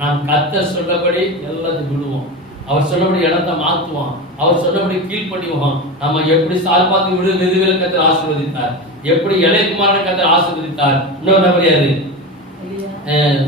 நாம் கர்த்தர் சொன்னபடி எல்லாத்தையும் விடுவோம். அவர் சொன்னபடி இடத்தை மாற்றுவான். அவர் சொன்னபடி கீழ்ப்படிவோம். நம்ம எப்படி சால்பாத்து விடு வெதுவில கர்த்தர் ஆசீர்வதித்தார், எப்படி இளையகுமாரனை கர்த்தர் ஆசீர்வதித்தார். இன்னொரு நபர் யாரு?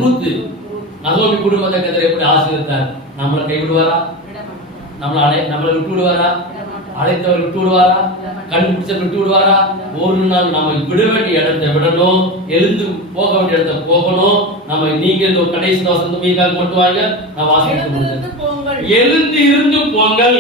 ரூத்து நகோமி குடும்பத்தை கர்த்தர் எப்படி ஆசீர்வதித்தார். நம்மளை கைவிடுவாரா? நம்மளை விட்டு விடுவாரா? அழைத்தவர் விட்டு விடுவாரா? கண்டுபிடிச்ச விட்டு விடுவாரா? ஒரு நாள் நம்ம விட வேண்டிய இடத்தை விடணும், எழுந்து போக வேண்டிய இடத்தை போகணும். நம்ம நீங்க இந்த கடைசி வசந்த மீகாக மட்டும் வாங்க. நான் வாசித்து எழுந்து இருந்து போங்கள்,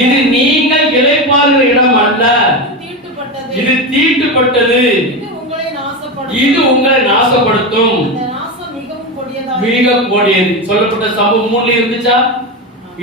இது நீங்கள் இளைப்பாறுகிற இடம் அல்ல, இது தீட்டுப்பட்டது, இது உங்களை நாசப்படுத்தும். மிக கொடியது. சொல்லப்பட்ட சம்பவம் 3 இருந்துச்சா?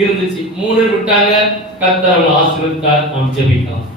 இருந்துச்சு. 3 விட்டாங்க. கர்த்தர் அவங்களை ஆசீர்வதித்தார். நாம் ஜெபிக்கலாம்.